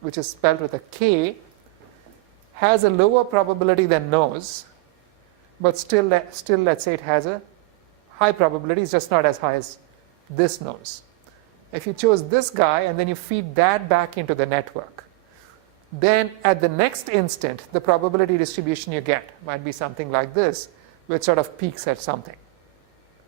which is spelled with a K, has a lower probability than nose, but still let's say it has a high probability. It's just not as high as this nose. If you chose this guy and then you feed that back into the network, then at the next instant, the probability distribution you get might be something like this, which sort of peaks at something.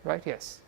Right? Yes?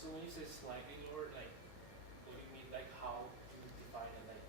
So when you say slightly lower, like, what do you mean, like, how do you define it?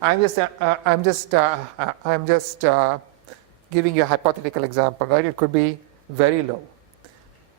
Like, is that just I'm just giving you a hypothetical example, right? It could be very low,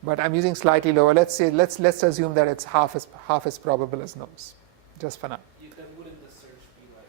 but I'm using slightly lower. Let's say let's assume that it's half as probable as nose, just for now. Then wouldn't the search be like?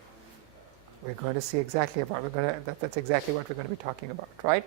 We're going to see exactly about. That's exactly what we're going to be talking about, right?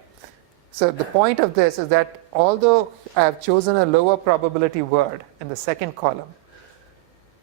So the point of this is that although I have chosen a lower probability word in the second column,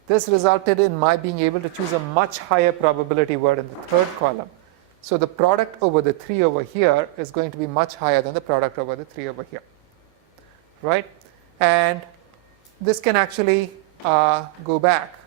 this resulted in my being able to choose a much higher probability word in the third column. So the product over the 3 over here is going to be much higher than the product over the 3 over here, right? And this can actually go back.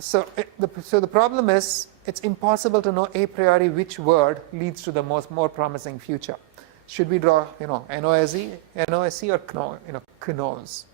So the problem is it's impossible to know a priori which word leads to the more promising future. Should we draw, NOSE or KNOS?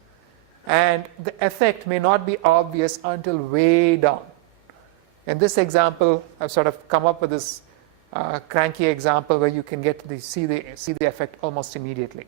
And the effect may not be obvious until way down. In this example, I've sort of come up with this cranky example where you can see the effect almost immediately.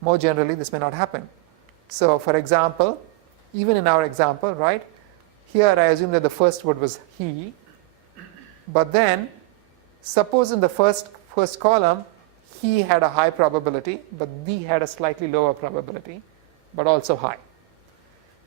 More generally, this may not happen. So, for example, even in our example, right, here I assume that the first word was he, but then suppose in the first column, he had a high probability, but the had a slightly lower probability, but also high.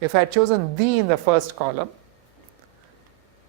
If I had chosen the in the first column,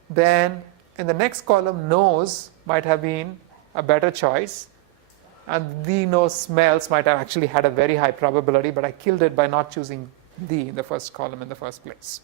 then in the next column, nose might have been a better choice, and the nose smells might have actually had a very high probability, but I killed it by not choosing the in the first column in the first place.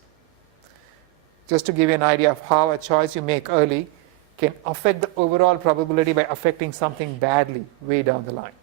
Just to give you an idea of how a choice you make early can affect the overall probability by affecting something badly way down the line,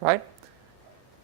right?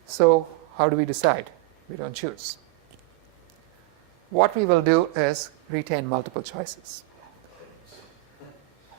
So how do we decide? We don't choose. What we will do is retain multiple choices.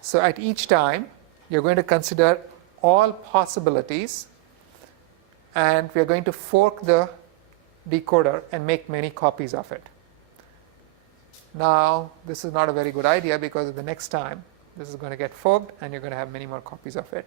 So at each time, you're going to consider all possibilities, and we're going to fork the decoder and make many copies of it. Now, this is not a very good idea because the next time, this is going to get forked and you're going to have many more copies of it.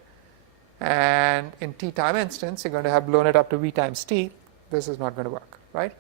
And in t time instance, you're going to have blown it up to v times t. This is not going to work, right?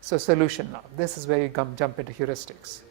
So solution now. This is where you jump into heuristics.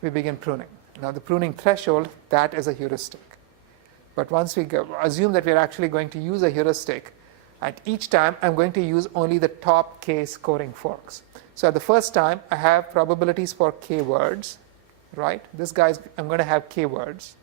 We begin pruning. Now the pruning threshold, that is a heuristic. But once we assume that we're actually going to use a heuristic, at each time I'm going to use only the top k scoring forks. So at the first time, I have probabilities for k words, right? This guy's, I'm going to have k words.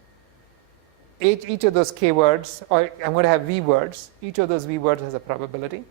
Each of those k words, or I'm going to have v words. Each of those v words has a probability.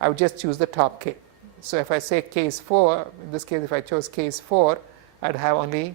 I would just choose the top k. So if I say k is 4, in this case, if I chose k is 4, I'd have only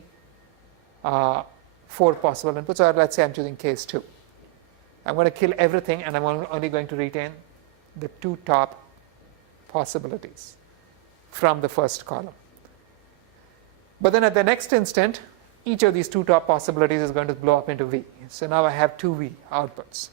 4 possible inputs, or let's say I'm choosing k is 2. I'm going to kill everything, and I'm only going to retain the 2 top possibilities from the first column. But then at the next instant, each of these 2 top possibilities is going to blow up into v. So now I have 2v outputs.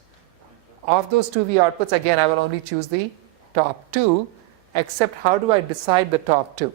Of those 2v outputs, again, I will only choose the top 2, except how do I decide the top 2?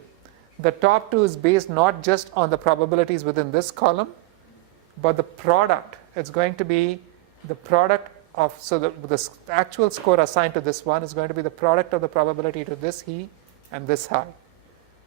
The top 2 is based not just on the probabilities within this column, but the product. It's going to be the product so the actual score assigned to this one is going to be the product of the probability to this he and this high.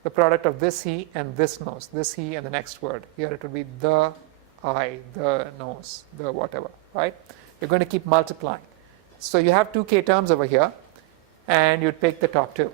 The product of this he and this nose, this he and the next word. Here it would be the eye, the nose, the whatever, right? You're going to keep multiplying. So you have 2k terms over here, and you'd pick the top two,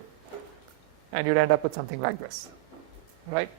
and you'd end up with something like this, right?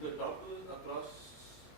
The top two is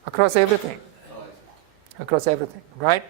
Across everything. oh, I see. Across everything, right?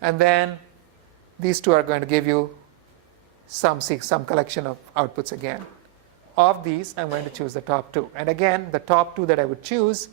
And then these two are going to give you some collection of outputs again. Of these, I'm going to choose the top two. And again, the top two that I would choose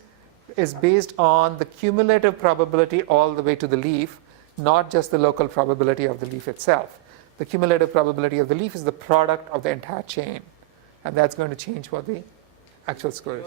is based on the cumulative probability all the way to the leaf, not just the local probability of the leaf itself. The cumulative probability of the leaf is the product of the entire chain. And that's going to change what the actual score is.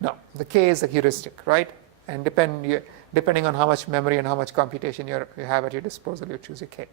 No, the k is a heuristic, right? And depending on how much memory and how much computation you have at your disposal, you choose a k.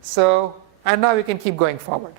So, and now you can keep going forward,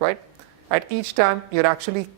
right? At each time, you're actually,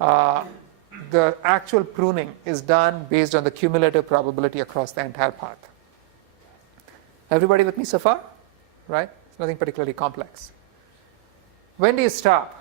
the actual pruning is done based on the cumulative probability across the entire path. Everybody with me so far? Right? It's nothing particularly complex. When do you stop?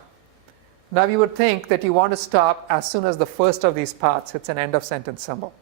Now you would think that you want to stop as soon as the first of these paths hits an end of sentence symbol.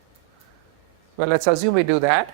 Well, let's assume we do that.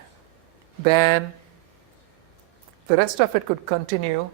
Then the rest of it could continue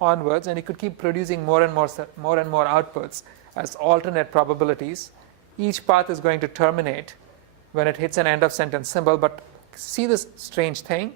onwards, and you could keep producing more and more outputs as alternate probabilities. Each path is going to terminate when it hits an end of sentence symbol. But see this strange thing?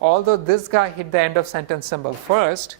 Although this guy hit the end of sentence symbol first,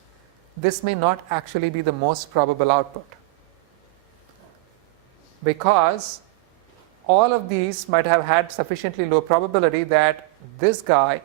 this may not actually be the most probable output, because all of these might have had sufficiently low probability that this guy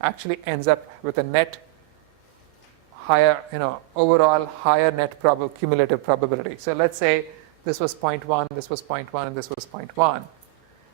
actually ends up with a net higher, overall higher net cumulative probability. So let's say this was 0.1, this was 0.1, and this was 0.1.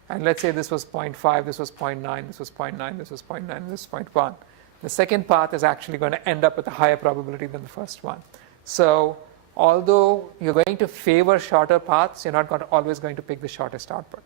And let's say this was 0.5, this was 0.9, this was 0.9, this was 0.9, this was 0.1. The second path is actually going to end up with a higher probability than the first one. So although you're going to favor shorter paths, you're not always going to pick the shortest output.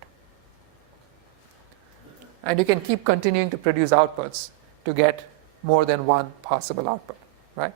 And you can keep continuing to produce outputs to get more than one possible output, right?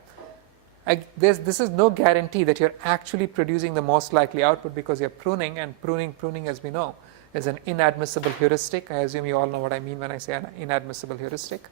This is no guarantee that you're actually producing the most likely output, because you're pruning, and pruning, as we know, is an inadmissible heuristic. I assume you all know what I mean when I say an inadmissible heuristic.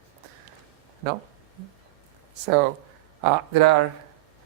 No? So there are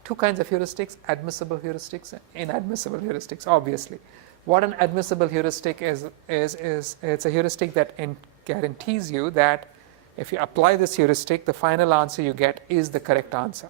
two kinds of heuristics: admissible heuristics and inadmissible heuristics, obviously. What an admissible heuristic is it's a heuristic that guarantees you that if you apply this heuristic, the final answer you get is the correct answer.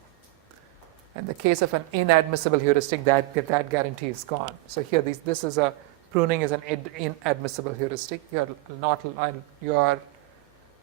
In the case of an inadmissible heuristic, that guarantee is gone. So here, this is a pruning is an inadmissible heuristic. You are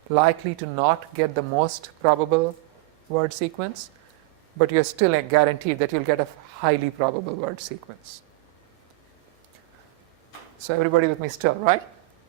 likely to not get the most probable word sequence, but you're still guaranteed that you'll get a highly probable word sequence. So everybody with me still, right?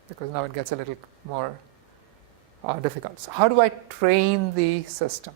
Because now it gets a little more difficult. So how do I train the system?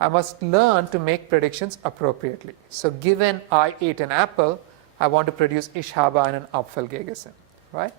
I must learn to make predictions appropriately. So given I ate an apple, I want to produce Ich habe einen Apfel gegessen, right?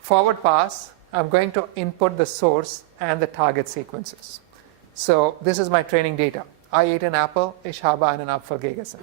Forward pass, I'm going to input the source and the target sequences. So this is my training data. I ate an apple, Ich habe einen Apfel gegessen.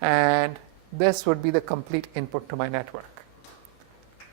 And this would be the complete input to my network.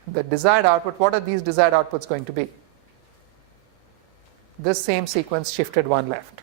The desired output, what are these desired outputs going to be? This same sequence shifted one left,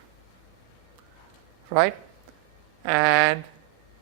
right? And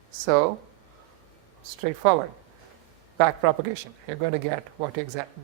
so, straightforward. Back propagation. You're going to get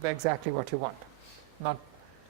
exactly what you want. Not,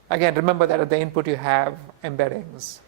again, remember that at the input you have embeddings,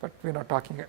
but we're not talking.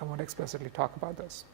I won't explicitly talk about this.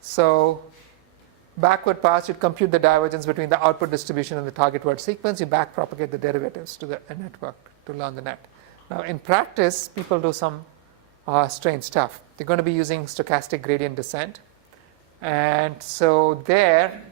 So, backward pass, you compute the divergence between the output distribution and the target word sequence. You back propagate the derivatives to the network to learn the net. Now, in practice, people do some strange stuff. They're going to be using stochastic gradient descent. And so there,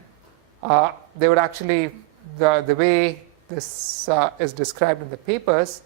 they would actually, the way this is described in the papers,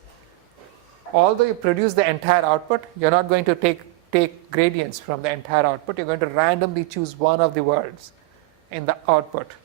although you produce the entire output, you're not going to take gradients from the entire output. You're going to randomly choose one of the words in the output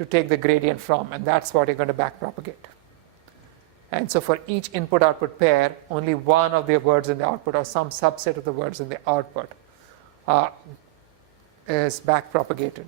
to take the gradient from, and that's what you're going to backpropagate. And so for each input-output pair, only one of the words in the output or some subset of the words in the output is backpropagated.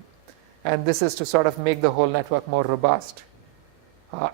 And this is to sort of make the whole network more robust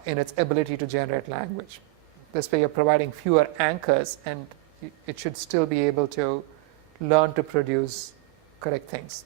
in its ability to generate language. This way you're providing fewer anchors, and it should still be able to learn to produce correct things,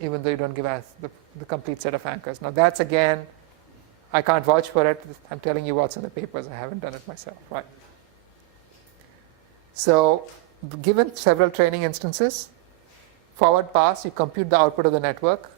even though you don't give us the complete set of anchors. Now that's, again, I can't vouch for it. I'm telling you what's in the papers. I haven't done it myself, right? So given several training instances, forward pass, you compute the output of the network.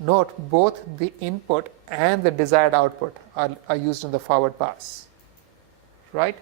Note, both the input and the desired output are used in the forward pass, right?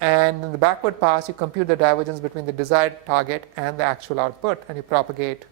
And in the backward pass, you compute the divergence between the desired target and the actual output, and you propagate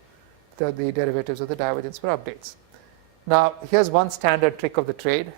the derivatives of the divergence for updates. Now, here's one standard trick of the trade.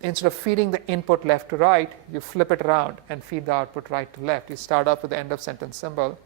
Instead of feeding the input left to right, you flip it around and feed the output right to left. You start off with the end of sentence symbol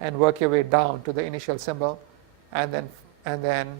and work your way down to the initial symbol, and then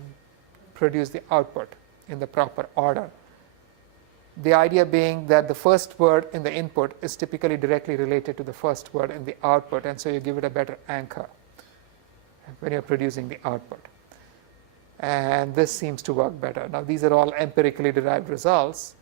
produce the output in the proper order. The idea being that the first word in the input is typically directly related to the first word in the output, and so you give it a better anchor when you're producing the output. And this seems to work better. Now, these are all empirically derived results,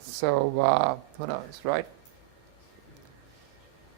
so who knows, right?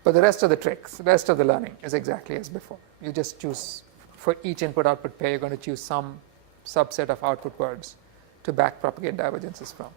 But the rest of the tricks, the rest of the learning is exactly as before. You just choose, for each input-output pair, you're going to choose some subset of output words to backpropagate divergences from.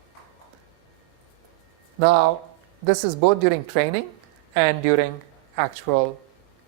Now, this is both during training and during actual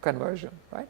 conversion, right?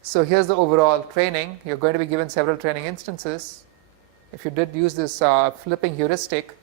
So here's the overall training. You're going to be given several training instances. If you did use this flipping heuristic,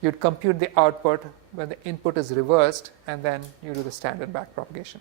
you'd compute the output when the input is reversed, and then you do the standard backpropagation.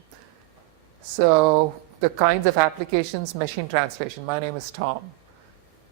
So the kinds of applications: machine translation. My name is Tom.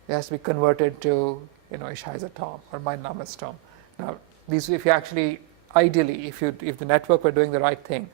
It has to be converted to, ich heiße Tom, or my Name ist Tom. Now, these, if you actually, ideally, if the network were doing the right thing,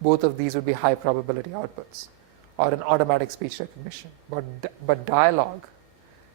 both of these would be high probability outputs, or an automatic speech recognition, but dialogue.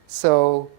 So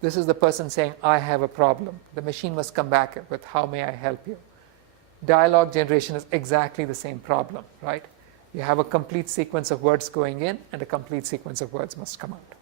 this is the person saying, I have a problem. The machine must come back with, how may I help you? Dialogue generation is exactly the same problem, right? You have a complete sequence of words going in, and a complete sequence of words must come out.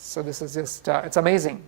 So this is just, it's amazing.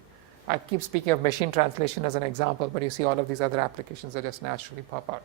I keep speaking of machine translation as an example, but you see all of these other applications that just naturally pop out.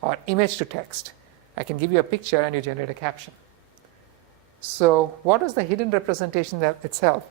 Or image to text. I can give you a picture and you generate a caption. So what is the hidden representation itself?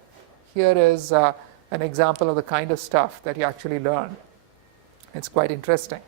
Here is an example of the kind of stuff that you actually learn. It's quite interesting.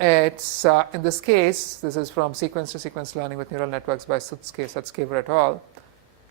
It's, in this case, this is from Sequence to Sequence Learning with Neural Networks by Sutskever et al.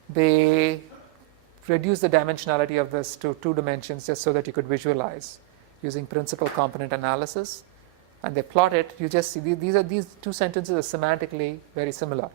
They reduce the dimensionality of this to 2 dimensions just so that you could visualize using principal component analysis. And they plot it. You just see these 2 sentences are semantically very similar.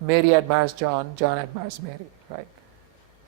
Mary admires John, John admires Mary, right?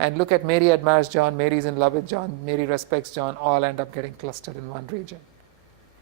And look at Mary admires John, Mary's in love with John, Mary respects John, all end up getting clustered in one region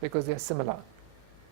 because they are similar.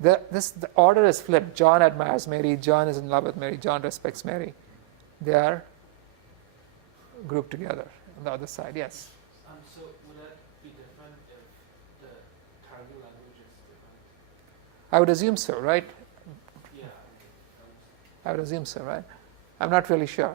The order is flipped. John admires Mary, John is in love with Mary, John respects Mary. They are grouped together on the other side, yes? So would that be different if the target language is different? I would assume so, right? Yeah. I would assume so, right? I'm not really sure.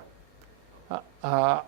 I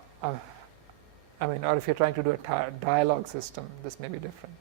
mean, or if you're trying to do a dialogue system, this may be different.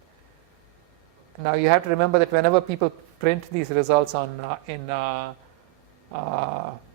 Now you have to remember that whenever people print these results on in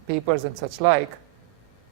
papers and such like,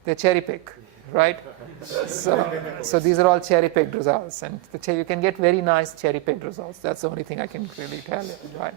they cherry pick, right? So these are all cherry picked results, and you can get very nice cherry picked results. That's the only thing I can really tell you, right?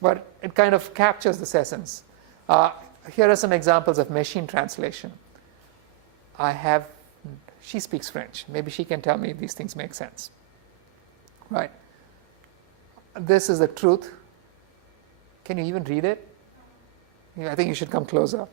But it kind of captures this essence. Here are some examples of machine translation. She speaks French. Maybe she can tell me if these things make sense, right? This is the truth. Can you even read it? I think you should come closer.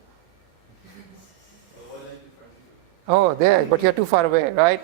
Oh, there, but you're too far away, right?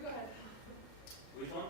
Go ahead. Which one?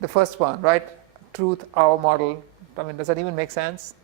The first one, right? Truth, our model. I mean, does that even make sense?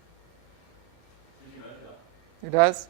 It does?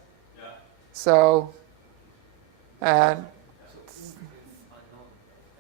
So, and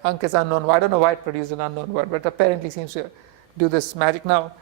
Unk is unknown. I don't know why it produced an unknown word, but apparently seems to do this magic. Now,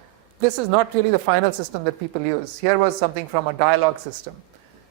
this is not really the final system that people use. Here was something from a dialogue system.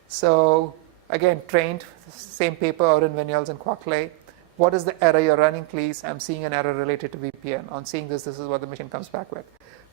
So, again, trained, same paper, Oren Vinyals and Quackley. What is the error you're running, please? I'm seeing an error related to VPN. On seeing this, this is what the machine comes back with.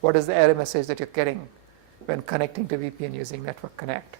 What is the error message that you're getting when connecting to VPN using Network Connect?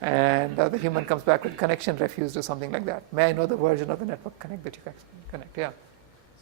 And the human comes back with connection refused or something like that. May I know the version of the Network Connect that you can connect? Yeah.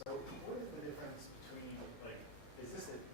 So what is the difference between, like,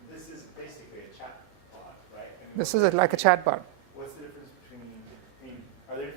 this is basically a chat bot, right? And This is like a chat bot. what's the difference between, I mean, are there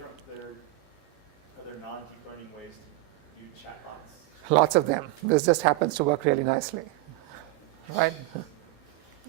non-deep learning ways to do chatbots? Lots of them. This just happens to work really nicely, right?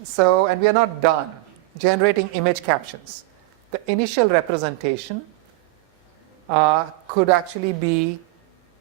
So, and we are not done. Generating image captions. The initial representation could actually be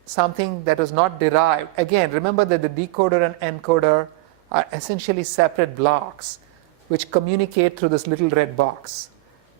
something that was not derived. Again, remember that the decoder and encoder are essentially separate blocks which communicate through this little red box.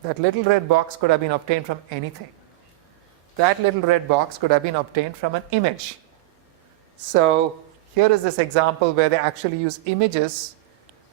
That little red box could have been obtained from anything. That little red box could have been obtained from an image. So here is this example where they actually use images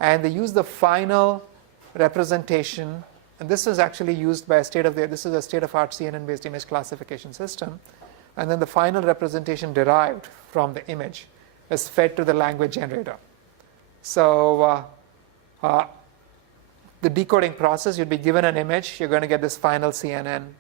and they use the final representation, and this is actually used by this is a state-of-art CNN-based image classification system, and then the final representation derived from the image is fed to the language generator. So the decoding process, you'd be given an image, you're going to get this final CNN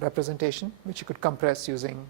representation, which you could compress using,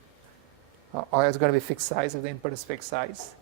or it's going to be fixed size if the input is fixed size.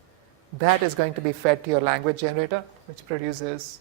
That is going to be fed to your language generator, which produces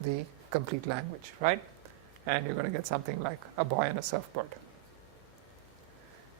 the complete language, right? And you're going to get something like a boy on a surfboard.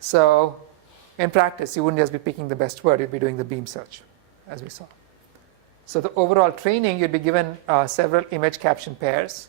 So in practice, you wouldn't just be picking the best word, you'd be doing the beam search, as we saw. So the overall training, you'd be given several image caption pairs.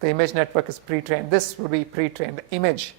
The image network is pre-trained. This would be pre-trained. The image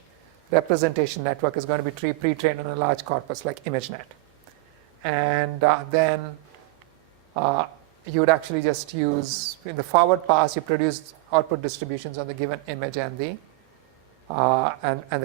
representation network is going to be pre-trained on a large corpus like ImageNet. And then you would actually just use, in the forward pass, you produce output distributions on the given image and the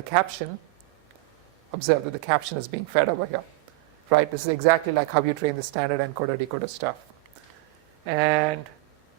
caption. Observe that the caption is being fed over here, right? This is exactly like how you train the standard encoder-decoder stuff. And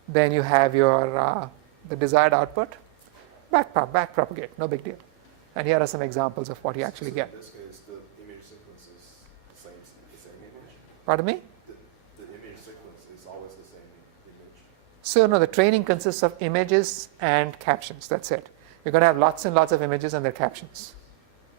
then you have your the desired output, back propagate, no big deal. And here are some examples of what you actually get. In this case, the image sequence is the same image? Pardon me? The image sequence is always the same image? So no, the training consists of images and captions. That's it. You're going to have lots and lots of images and their captions.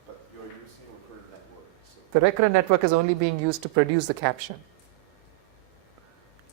But you're using a recurrent network. So The recurrent network is only being used to produce the caption.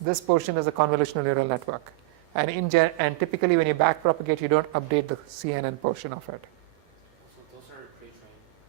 This portion is a convolutional neural network. And, and typically when you backpropagate, you don't update the CNN portion of it. So those are pre-trained.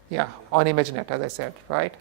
Yeah, on ImageNet, as I said, right?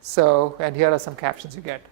So, and here are some captions you get.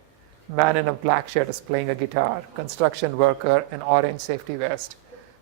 Man in a black shirt is playing a guitar. Construction worker in orange safety vest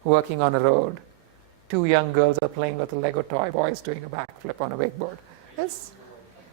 working on a road. 2 young girls are playing with a Lego toy. Boy is doing a backflip on a wakeboard. Yes,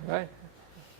right?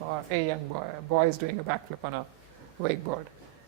Or a young boy is doing a backflip on a wakeboard.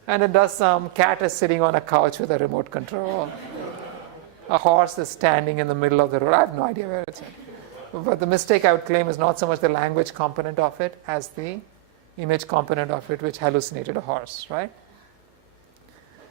And it does some cat is sitting on a couch with a remote control. A horse is standing in the middle of the road. I have no idea where it's at. But the mistake I would claim is not so much the language component of it as the image component of it, which hallucinated a horse, right?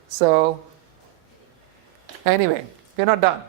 So anyway, we're not done.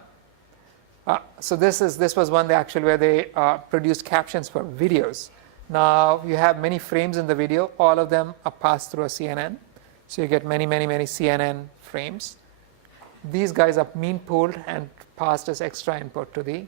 So this was one where they produced captions for videos. Now you have many frames in the video. All of them are passed through a CNN. So you get many CNN frames. These guys are mean pooled and passed as extra input to the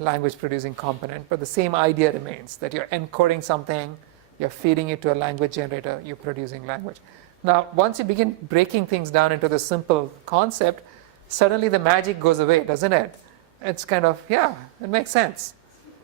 language producing component. But the same idea remains, that you're encoding something, you're feeding it to a language generator, you're producing language. Now, once you begin breaking things down into the simple concept, suddenly the magic goes away, doesn't it? It's kind of, yeah, it makes sense.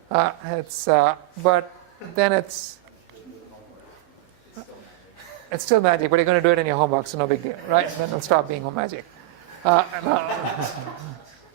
But then it's still magic, but you're going to do it in your homework, so no big deal, right? Then it'll stop being home magic.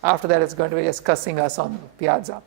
After that, it's going to be just cussing us on Piazza.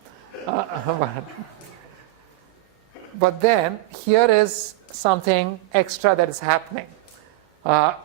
But then, here is something extra that is happening.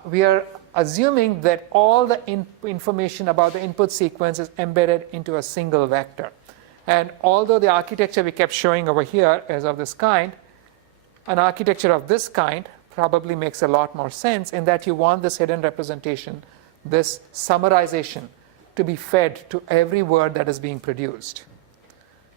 We are assuming that all the information about the input sequence is embedded into a single vector. And although the architecture we kept showing over here is of this kind, an architecture of this kind probably makes a lot more sense in that you want this hidden representation, this summarization, to be fed to every word that is being produced,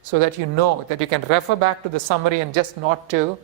so that you know that you can refer back to the summary and just not to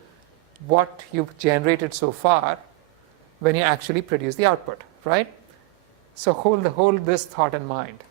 what you've generated so far when you actually produce the output, right? So hold this thought in mind.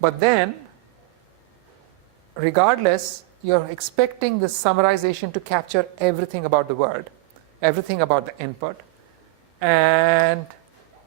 But then, regardless, you're expecting this summarization to capture everything about the word, everything about the input, and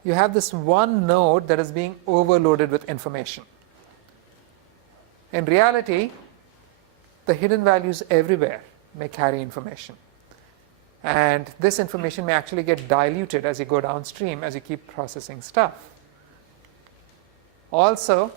you have this one node that is being overloaded with information. In reality, the hidden values everywhere may carry information. And this information may actually get diluted as you go downstream, as you keep processing stuff. Also,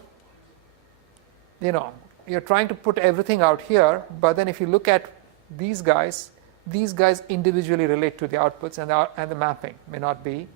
you're trying to put everything out here, but then if you look at these guys individually relate to the outputs, and the mapping may not be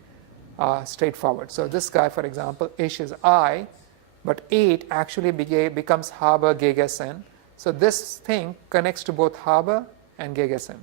straightforward. So this guy, for example, ish is I, but 8 actually becomes Haber Gegesen. So this thing connects to both Haber and Gegesen.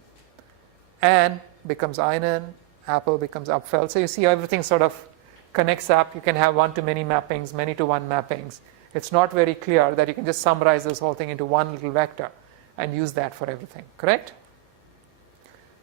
And becomes Einen, Apple becomes Apfel. So you see everything sort of connects up. You can have one-to-many mappings, many-to-one mappings. It's not very clear that you can just summarize this whole thing into one little vector and use that for everything, correct?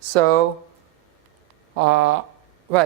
So, well,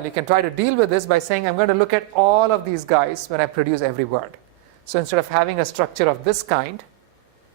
you can try to deal with this by saying, I'm going to look at all of these guys when I produce every word. So instead of having a structure of this kind,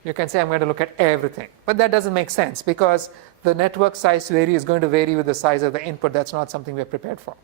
you can say, I'm going to look at everything. But that doesn't make sense, because the network size is going to vary with the size of the input. That's not something we're prepared for.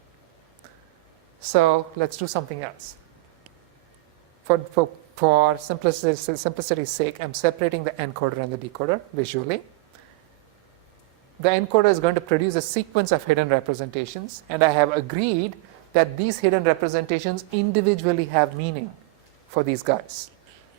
So let's do something else. For simplicity's sake, I'm separating the encoder and the decoder visually. The encoder is going to produce a sequence of hidden representations, and I have agreed that these hidden representations individually have meaning for these guys.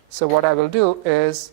So what I will do is,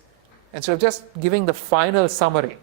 instead of just giving the final summary,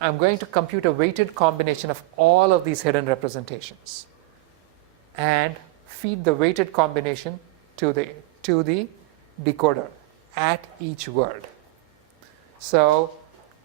I'm going to compute a weighted combination of all of these hidden representations and feed the weighted combination to the decoder at each word. So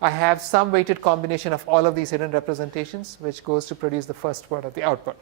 I have some weighted combination of all of these hidden representations, which goes to produce the first word of the output.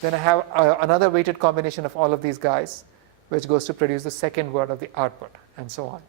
Then I have another weighted combination of all of these guys, which goes to produce the second word of the output, and so on.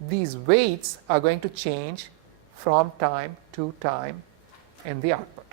These weights are going to change from time to time in the output.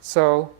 So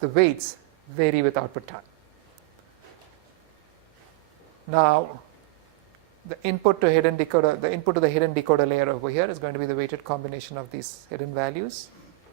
the weights vary with output time. Now, the input to the hidden decoder layer over here is going to be the weighted combination of these hidden values.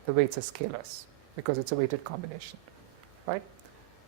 The weights are scalars because it's a weighted combination, right?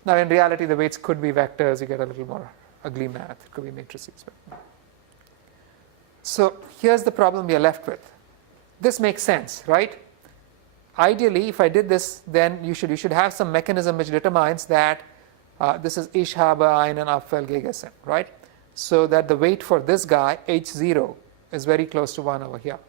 Now, in reality, the weights could be vectors. You get a little more ugly math. It could be matrices. So here's the problem we are left with. This makes sense, right? Ideally, if I did this, then you should have some mechanism which determines that this is Ich habe einen Apfel gegessen, right? So that the weight for this guy, H0, is very close to 1 over here.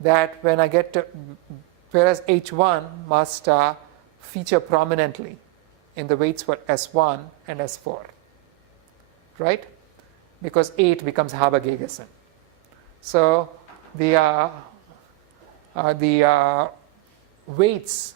That when I get to, whereas H1 must feature prominently in the weights for S1 and S4, right? Because 8 becomes habe gegessen. So the weights,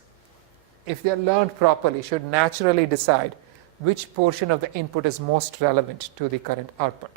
if they are learned properly, should naturally decide which portion of the input is most relevant to the current output.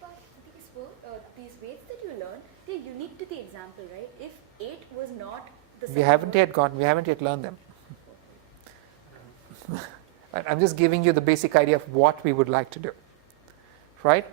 But these weights that you learned, they're unique to the example, right? If 8 was not the same. We haven't yet learned them. I'm just giving you the basic idea of what we would like to do, right?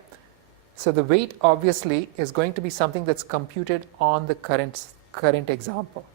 So the weight obviously is going to be something that's computed on the current example.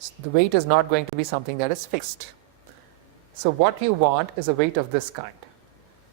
So the weight is not going to be something that is fixed. So what you want is a weight of this kind,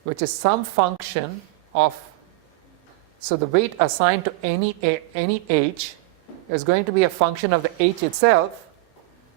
which is some function of, so the weight assigned to any h is going to be a function of the h itself,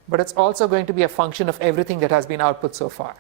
but it's also going to be a function of everything that has been output so far.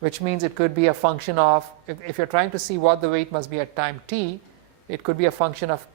Which means it could be a function of, if you're trying to see what the weight must be at time t, it could be a function of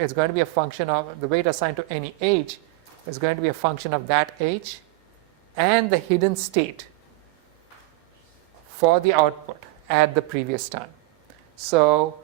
is going to be a function of the weight assigned to any h is going to be a function of that h and the hidden state for the output at the previous time. So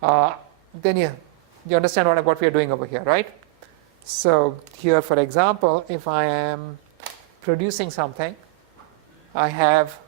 then you understand what we are doing over here, right? So here, for example, if I am producing something, I have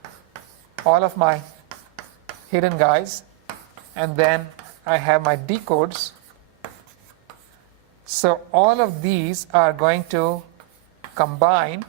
all of my hidden guys, and then I have my decodes. So all of these are going to combine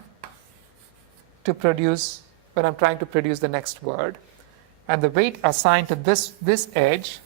to produce, when I'm trying to produce the next word. And the weight assigned to this edge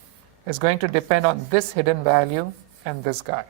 is going to depend on this hidden value and this guy.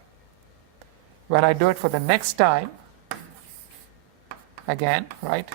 When I do it for the next time, again, right,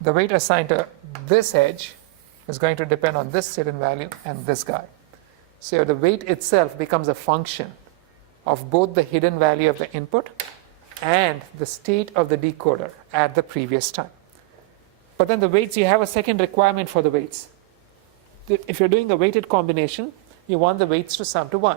the weight assigned to this edge is going to depend on this hidden value and this guy. So the weight itself becomes a function of both the hidden value of the input and the state of the decoder at the previous time. But then the weights, you have a second requirement for the weights. If you're doing a weighted combination, you want the weights to sum to 1.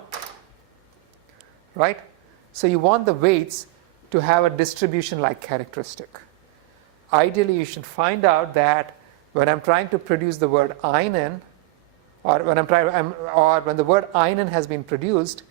Right? So you want the weights to have a distribution-like characteristic. Ideally, you should find out that when I'm trying to produce the word einen, or when the word einen has been produced,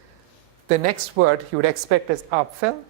the next word you would expect is Apfel.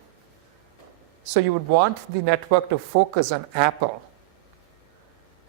So you would want the network to focus on apple.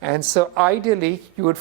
And so ideally, you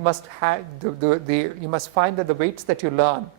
must find that the weights that you learn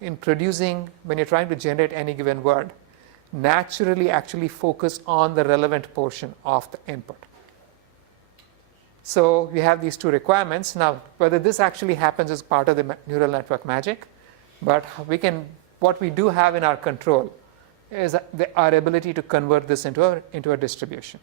in producing, when you're trying to generate any given word, naturally actually focus on the relevant portion of the input. So we have these two requirements. Now, whether this actually happens is part of the neural network magic, but what we do have in our control is our ability to convert this into a distribution.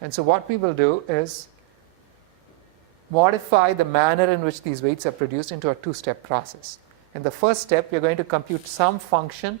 And so what we will do is modify the manner in which these weights are produced into a two-step process. In the first step, we're going to compute some function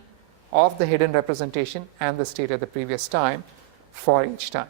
of the hidden representation and the state at the previous time for each time.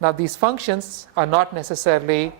Now, these functions are not necessarily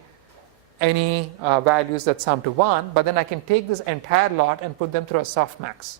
any values that sum to 1, but then I can take this entire lot and put them through a softmax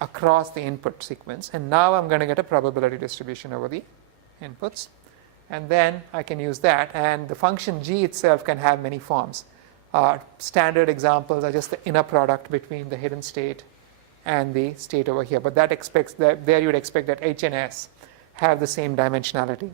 across the input sequence, and now I'm going to get a probability distribution over the inputs. And then I can use that, and the function g itself can have many forms. Standard examples are just the inner product between the hidden state and the state over here, but that expects that there you would expect that h and s have the same dimensionality.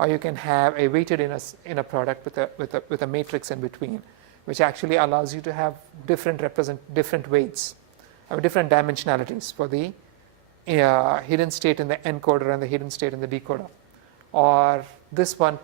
Or you can have a weighted inner product with a matrix in between, which actually allows you to have different weights, or different dimensionalities for the hidden state in the encoder and the hidden state in the decoder. Or this one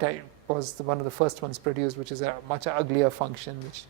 was one of the first ones produced, which is a much uglier function, which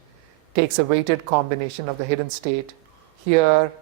takes a weighted combination of the hidden state here,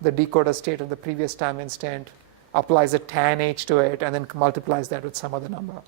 the decoder state of the previous time instant, applies a tan h to it, and then multiplies that with some other number.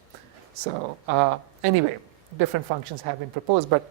So anyway, different functions have been proposed, but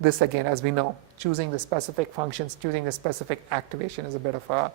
this again, as we know, choosing the specific functions, choosing the specific activation is a bit of a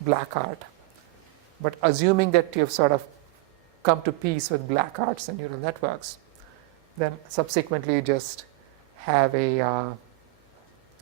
black art. But assuming that you've sort of come to peace with black arts and neural networks, then subsequently you just have a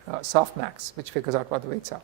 softmax which figures out what the weights are.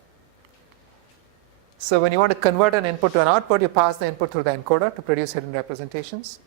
So when you want to convert an input to an output, you pass the input through the encoder to produce hidden representations.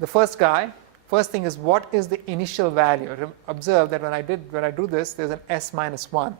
The first thing is, what is the initial value? Observe that when I do this, there's an s minus 1.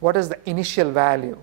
What is the initial value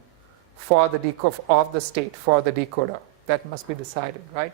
for the of the state for the decoder? That must be decided, right?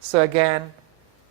So again,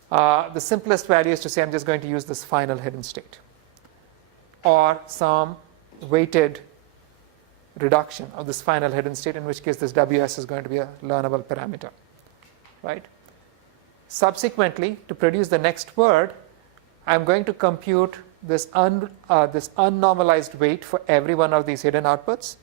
the simplest value is to say I'm just going to use this final hidden state, or some weighted reduction of this final hidden state, in which case this ws is going to be a learnable parameter, right? Subsequently, to produce the next word, I'm going to compute this unnormalized weight for every one of these hidden outputs.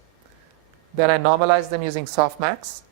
Then I normalize them using softmax.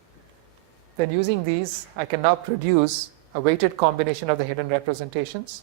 Then using these, I can now produce a weighted combination of the hidden representations.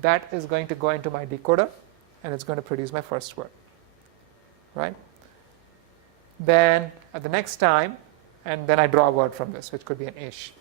That is going to go into my decoder, and it's going to produce my first word, right? Then at the next time, and then I draw a word from this, which could be an ish.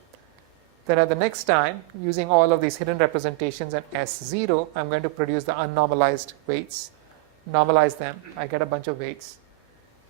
Then at the next time, using all of these hidden representations and S0, I'm going to produce the unnormalized weights. normalize them, I get a bunch of weights.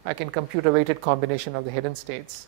I can compute a weighted combination of the hidden states.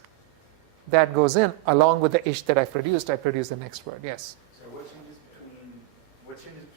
That goes in along with the ish that I produced. I produce the next word. Yes. So what changes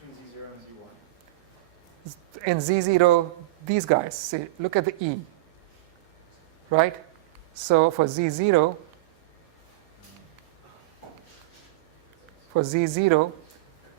between Z0 and Z1? In Z0, these guys, see, look at the E, right? So for Z0,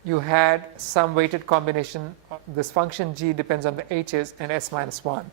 you had some weighted combination. This function G depends on the H's and S minus 1.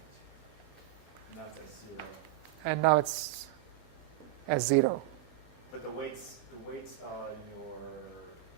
Now it's at 0. And now it's as 0. But the weights in your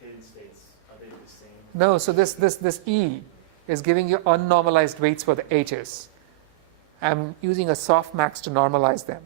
hidden states, are they the same? No, so this E is giving you unnormalized weights for the H's. I'm using a softmax to normalize them.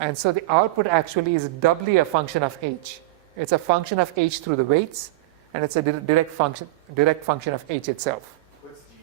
And so the output actually is doubly a function of H. It's a function of H through the weights, and it's a direct function of H itself. What's G?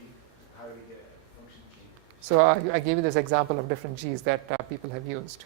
How do we get function G? So I gave you this example of different G's that people have used.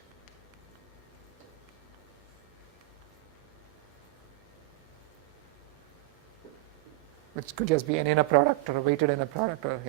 Which could just be an inner product or a weighted inner product or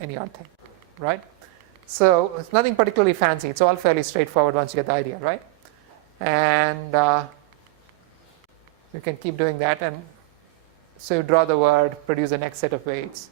any odd thing, right? So it's nothing particularly fancy. It's all fairly straightforward once you get the idea, right? And you can keep doing that. And so you draw the word, produce the next set of weights,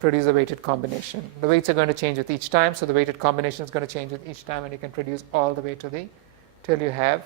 produce a weighted combination. The weights are going to change with each time, so the weighted combination is going to change with each time, and you can produce all the way to till you have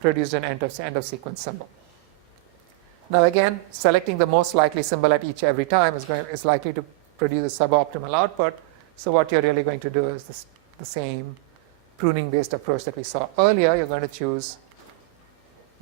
produced an end of sequence symbol. Now again, selecting the most likely symbol at every time is likely to produce a suboptimal output. So what you're really going to do is the same pruning-based approach that we saw earlier. You're going to choose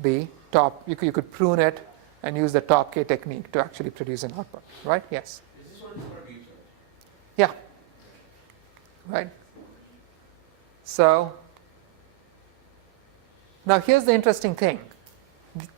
the top. You could prune it and use the top K technique to actually produce an output, right? Yes. Is this one for research? Yeah. Right. So now here's the interesting thing.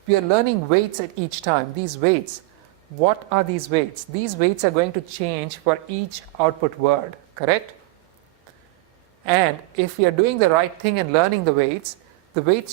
We are learning weights at each time. These weights, what are these weights? These weights are going to change for each output word, correct? And if we are doing the right thing and learning the weights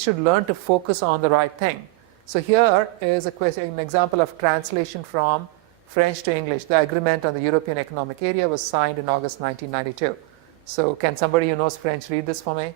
should learn to focus on the right thing. So here is an example of translation from French to English. The agreement on the European Economic Area was signed in August 1992. So can somebody who knows French read this for me?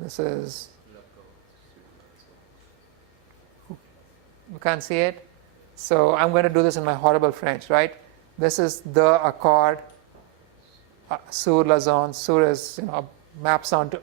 This is... You can't see it? So I'm going to do this in my horrible French, right? This is the accord sur la zone. Sur is, maps onto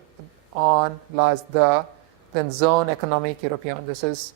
on, la is the, then zone économique européenne. This is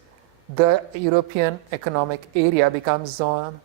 the European Economic Area becomes zone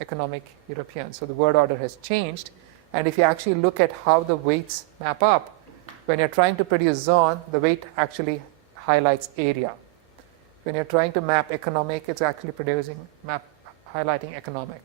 économique européenne. So the word order has changed. And if you actually look at how the weights map up, when you're trying to produce zone, the weight actually highlights area. When you're trying to map economic, it's actually highlighting economic.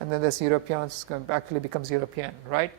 And then this European actually becomes European, right?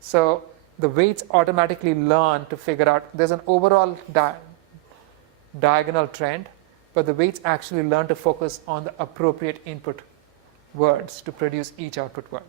So the weights automatically learn to figure out, there's an overall diagonal trend, but the weights actually learn to focus on the appropriate input words to produce each output word.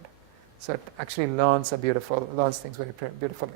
So it actually learns things very beautifully.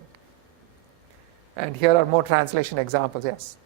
And here are more translation examples, yes?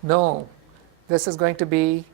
No, this is going to be,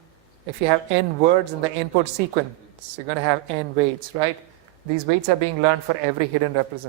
if you have n words in the input sequence, you're going to have n weights, right? These weights are being learned for every hidden output.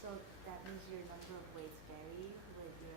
So that means your number of weights vary with your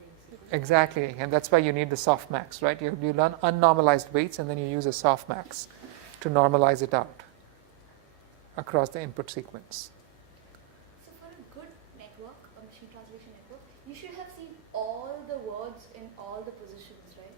inputting sequence? Exactly, and that's why you need the softmax, right? You learn unnormalized weights, and then you use a softmax to normalize it out across the input sequence. So for a good network, a machine translation network, you should have seen all the words in all the positions, right?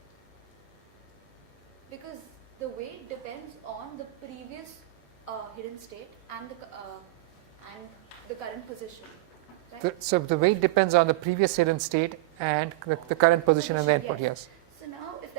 Because the weight depends on the previous hidden state and the current position, right? So the weight depends on the previous hidden state and the current position in the input, yes. So now if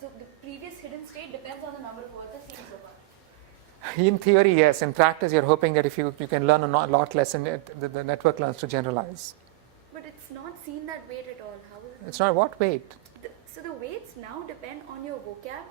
so the previous hidden state depends on the number of words I've seen so far. In theory, yes. In practice, you're hoping that if you can learn a lot less, and the network learns to generalize. But it's not seen that weight at all. How is it? It's not what weight? So the weights now depend on your vocab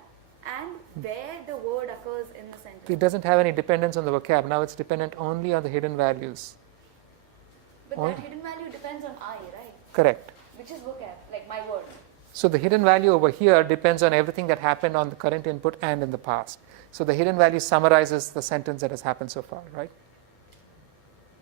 and where the word occurs in the sentence. It doesn't have any dependence on the vocab. Now it's dependent only on the hidden values. But that hidden value depends on I, right? Correct. Which is vocab, like my word. So the hidden value over here depends on everything that happened on the current input and in the past. So the hidden value summarizes the sentence that has happened so far, right?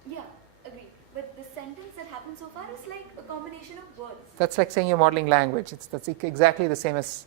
Yeah, agree. But the sentence that happened so far is like a combination of words. That's like saying you're modeling language. That's exactly the same as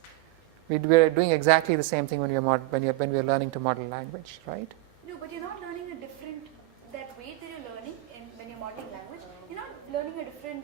we're doing exactly the same thing when we're learning to model language, right? No, but you're not learning a different, that weight that you're learning when you're modeling language, you're not learning a different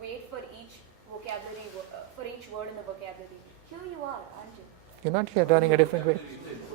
weight for each vocabulary, for each word in the vocabulary. Here you are, aren't you? You're not here learning a different weight.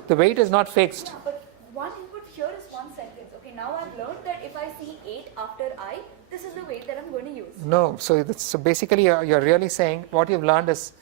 The weight is not fixed. Yeah, but one input here is one sentence. Okay, now I've learned that if I see 8 after I, this is the weight that I'm going to use. No, so basically you're really saying what you've learned is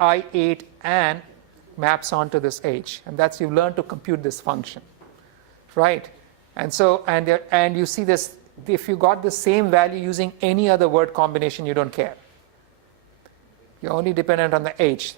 I 8 and maps onto this H, and that's you've learned to compute this function, right? And so and you see this, if you got the same value using any other word combination, you don't care. You're only dependent on the H.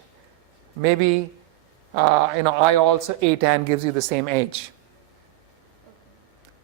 Maybe I also 8 and gives you the same H.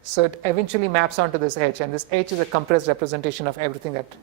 So it eventually maps onto this H, and this H is a compressed representation of everything that,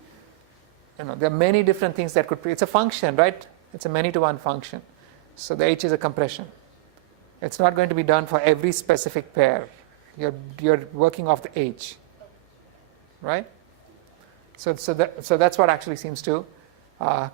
there are many different things that could, it's a function, right? It's a many-to-one function. So the H is a compression. It's not going to be done for every specific pair. You're working off the H, right? So that's what actually seems to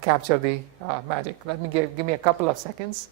capture the magic. Let me give me a couple of seconds.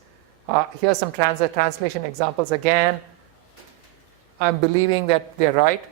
Here are some translation examples again. I'm believing that they're right,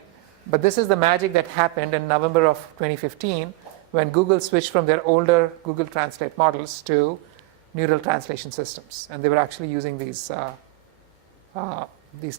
but this is the magic that happened in November of 2015 when Google switched from their older Google Translate models to neural translation systems, and they were actually using these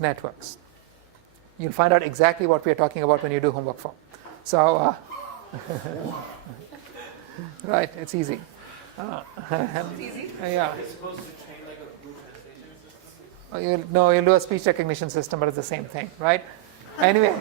networks. You'll find out exactly what we are talking about when you do homework form. So, right, it's easy. It's easy. Yeah. It's supposed to train like a blue translation system? You'll do a speech recognition system, but it's the same thing, right? Anyway,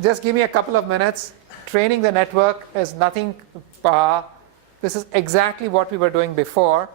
just give me a couple of minutes. Training the network is nothing. This is exactly what we were doing before,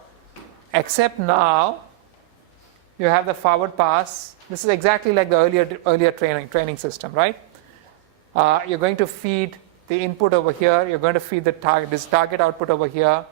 except now you have the forward pass. This is exactly like the earlier training system, right? You're going to feed the input over here. You're going to feed the target output over here.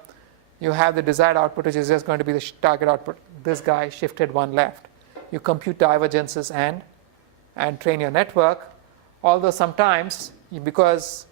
You have the desired output, which is just going to be the target output. This guy shifted one left. You compute divergences and train your network. Although sometimes, because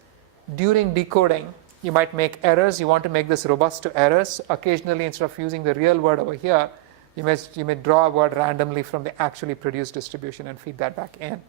during decoding, you might make errors. You want to make this robust to errors. Occasionally, instead of using the real word over here, you may draw a word randomly from the actually produced distribution and feed that back in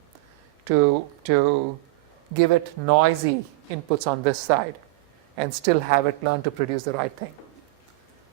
to give it noisy inputs on this side and still have it learn to produce the right thing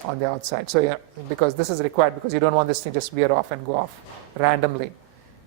on the outside. So yeah, because this is required because you don't want this thing just veer off and go off randomly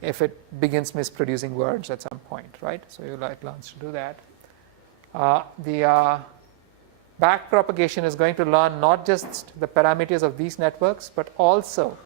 if it begins misproducing words at some point, right? So it learns to do that. The back propagation is going to learn not just the parameters of these networks, but also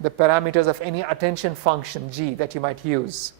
the parameters of any attention function G that you might use.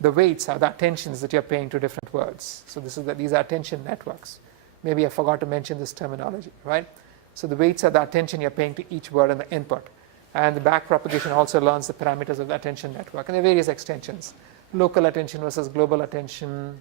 The weights are the attentions that you're paying to different words. So these are attention networks. Maybe I forgot to mention this terminology, right? So the weights are the attention you're paying to each word in the input. And the back propagation also learns the parameters of the attention network. And there are various extensions. Local attention versus global attention.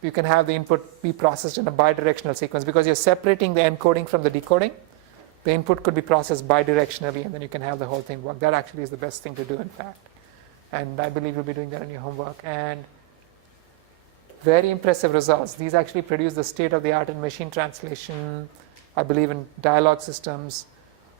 You can have the input be processed in a bidirectional sequence because you're separating the encoding from the decoding. The input could be processed bidirectionally, and then you can have the whole thing work. That actually is the best thing to do, in fact. And I believe you'll be doing that in your homework. And very impressive results. These actually produce the state-of-the-art in machine translation, I believe in dialogue systems.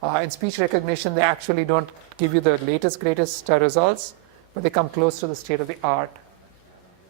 In speech recognition, they actually don't give you the latest, greatest results, but they come close to the state-of-the-art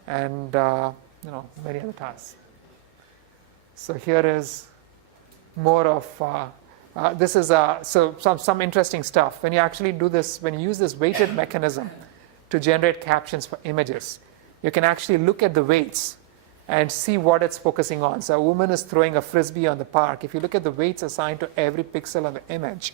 and many other tasks. So here is more of, this is some interesting stuff. When you actually do this, when you use this weighted mechanism to generate captions for images, you can actually look at the weights and see what it's focusing on. So a woman is throwing a frisbee on the park. If you look at the weights assigned to every pixel on the image,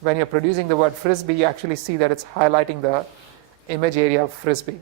when you're producing the word frisbee, you actually see that it's highlighting the image area of frisbee.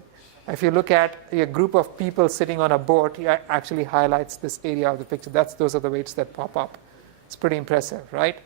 If you look at a group of people sitting on a boat, it actually highlights this area of the picture. Those are the weights that pop up. It's pretty impressive, right?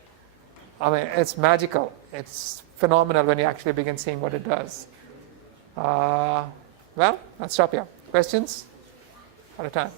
I mean, it's magical. It's phenomenal when you actually begin seeing what it does. Well, I'll stop here. Questions? Out of time.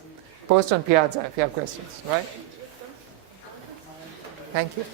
post on Piazza if you have questions, right? Thank you.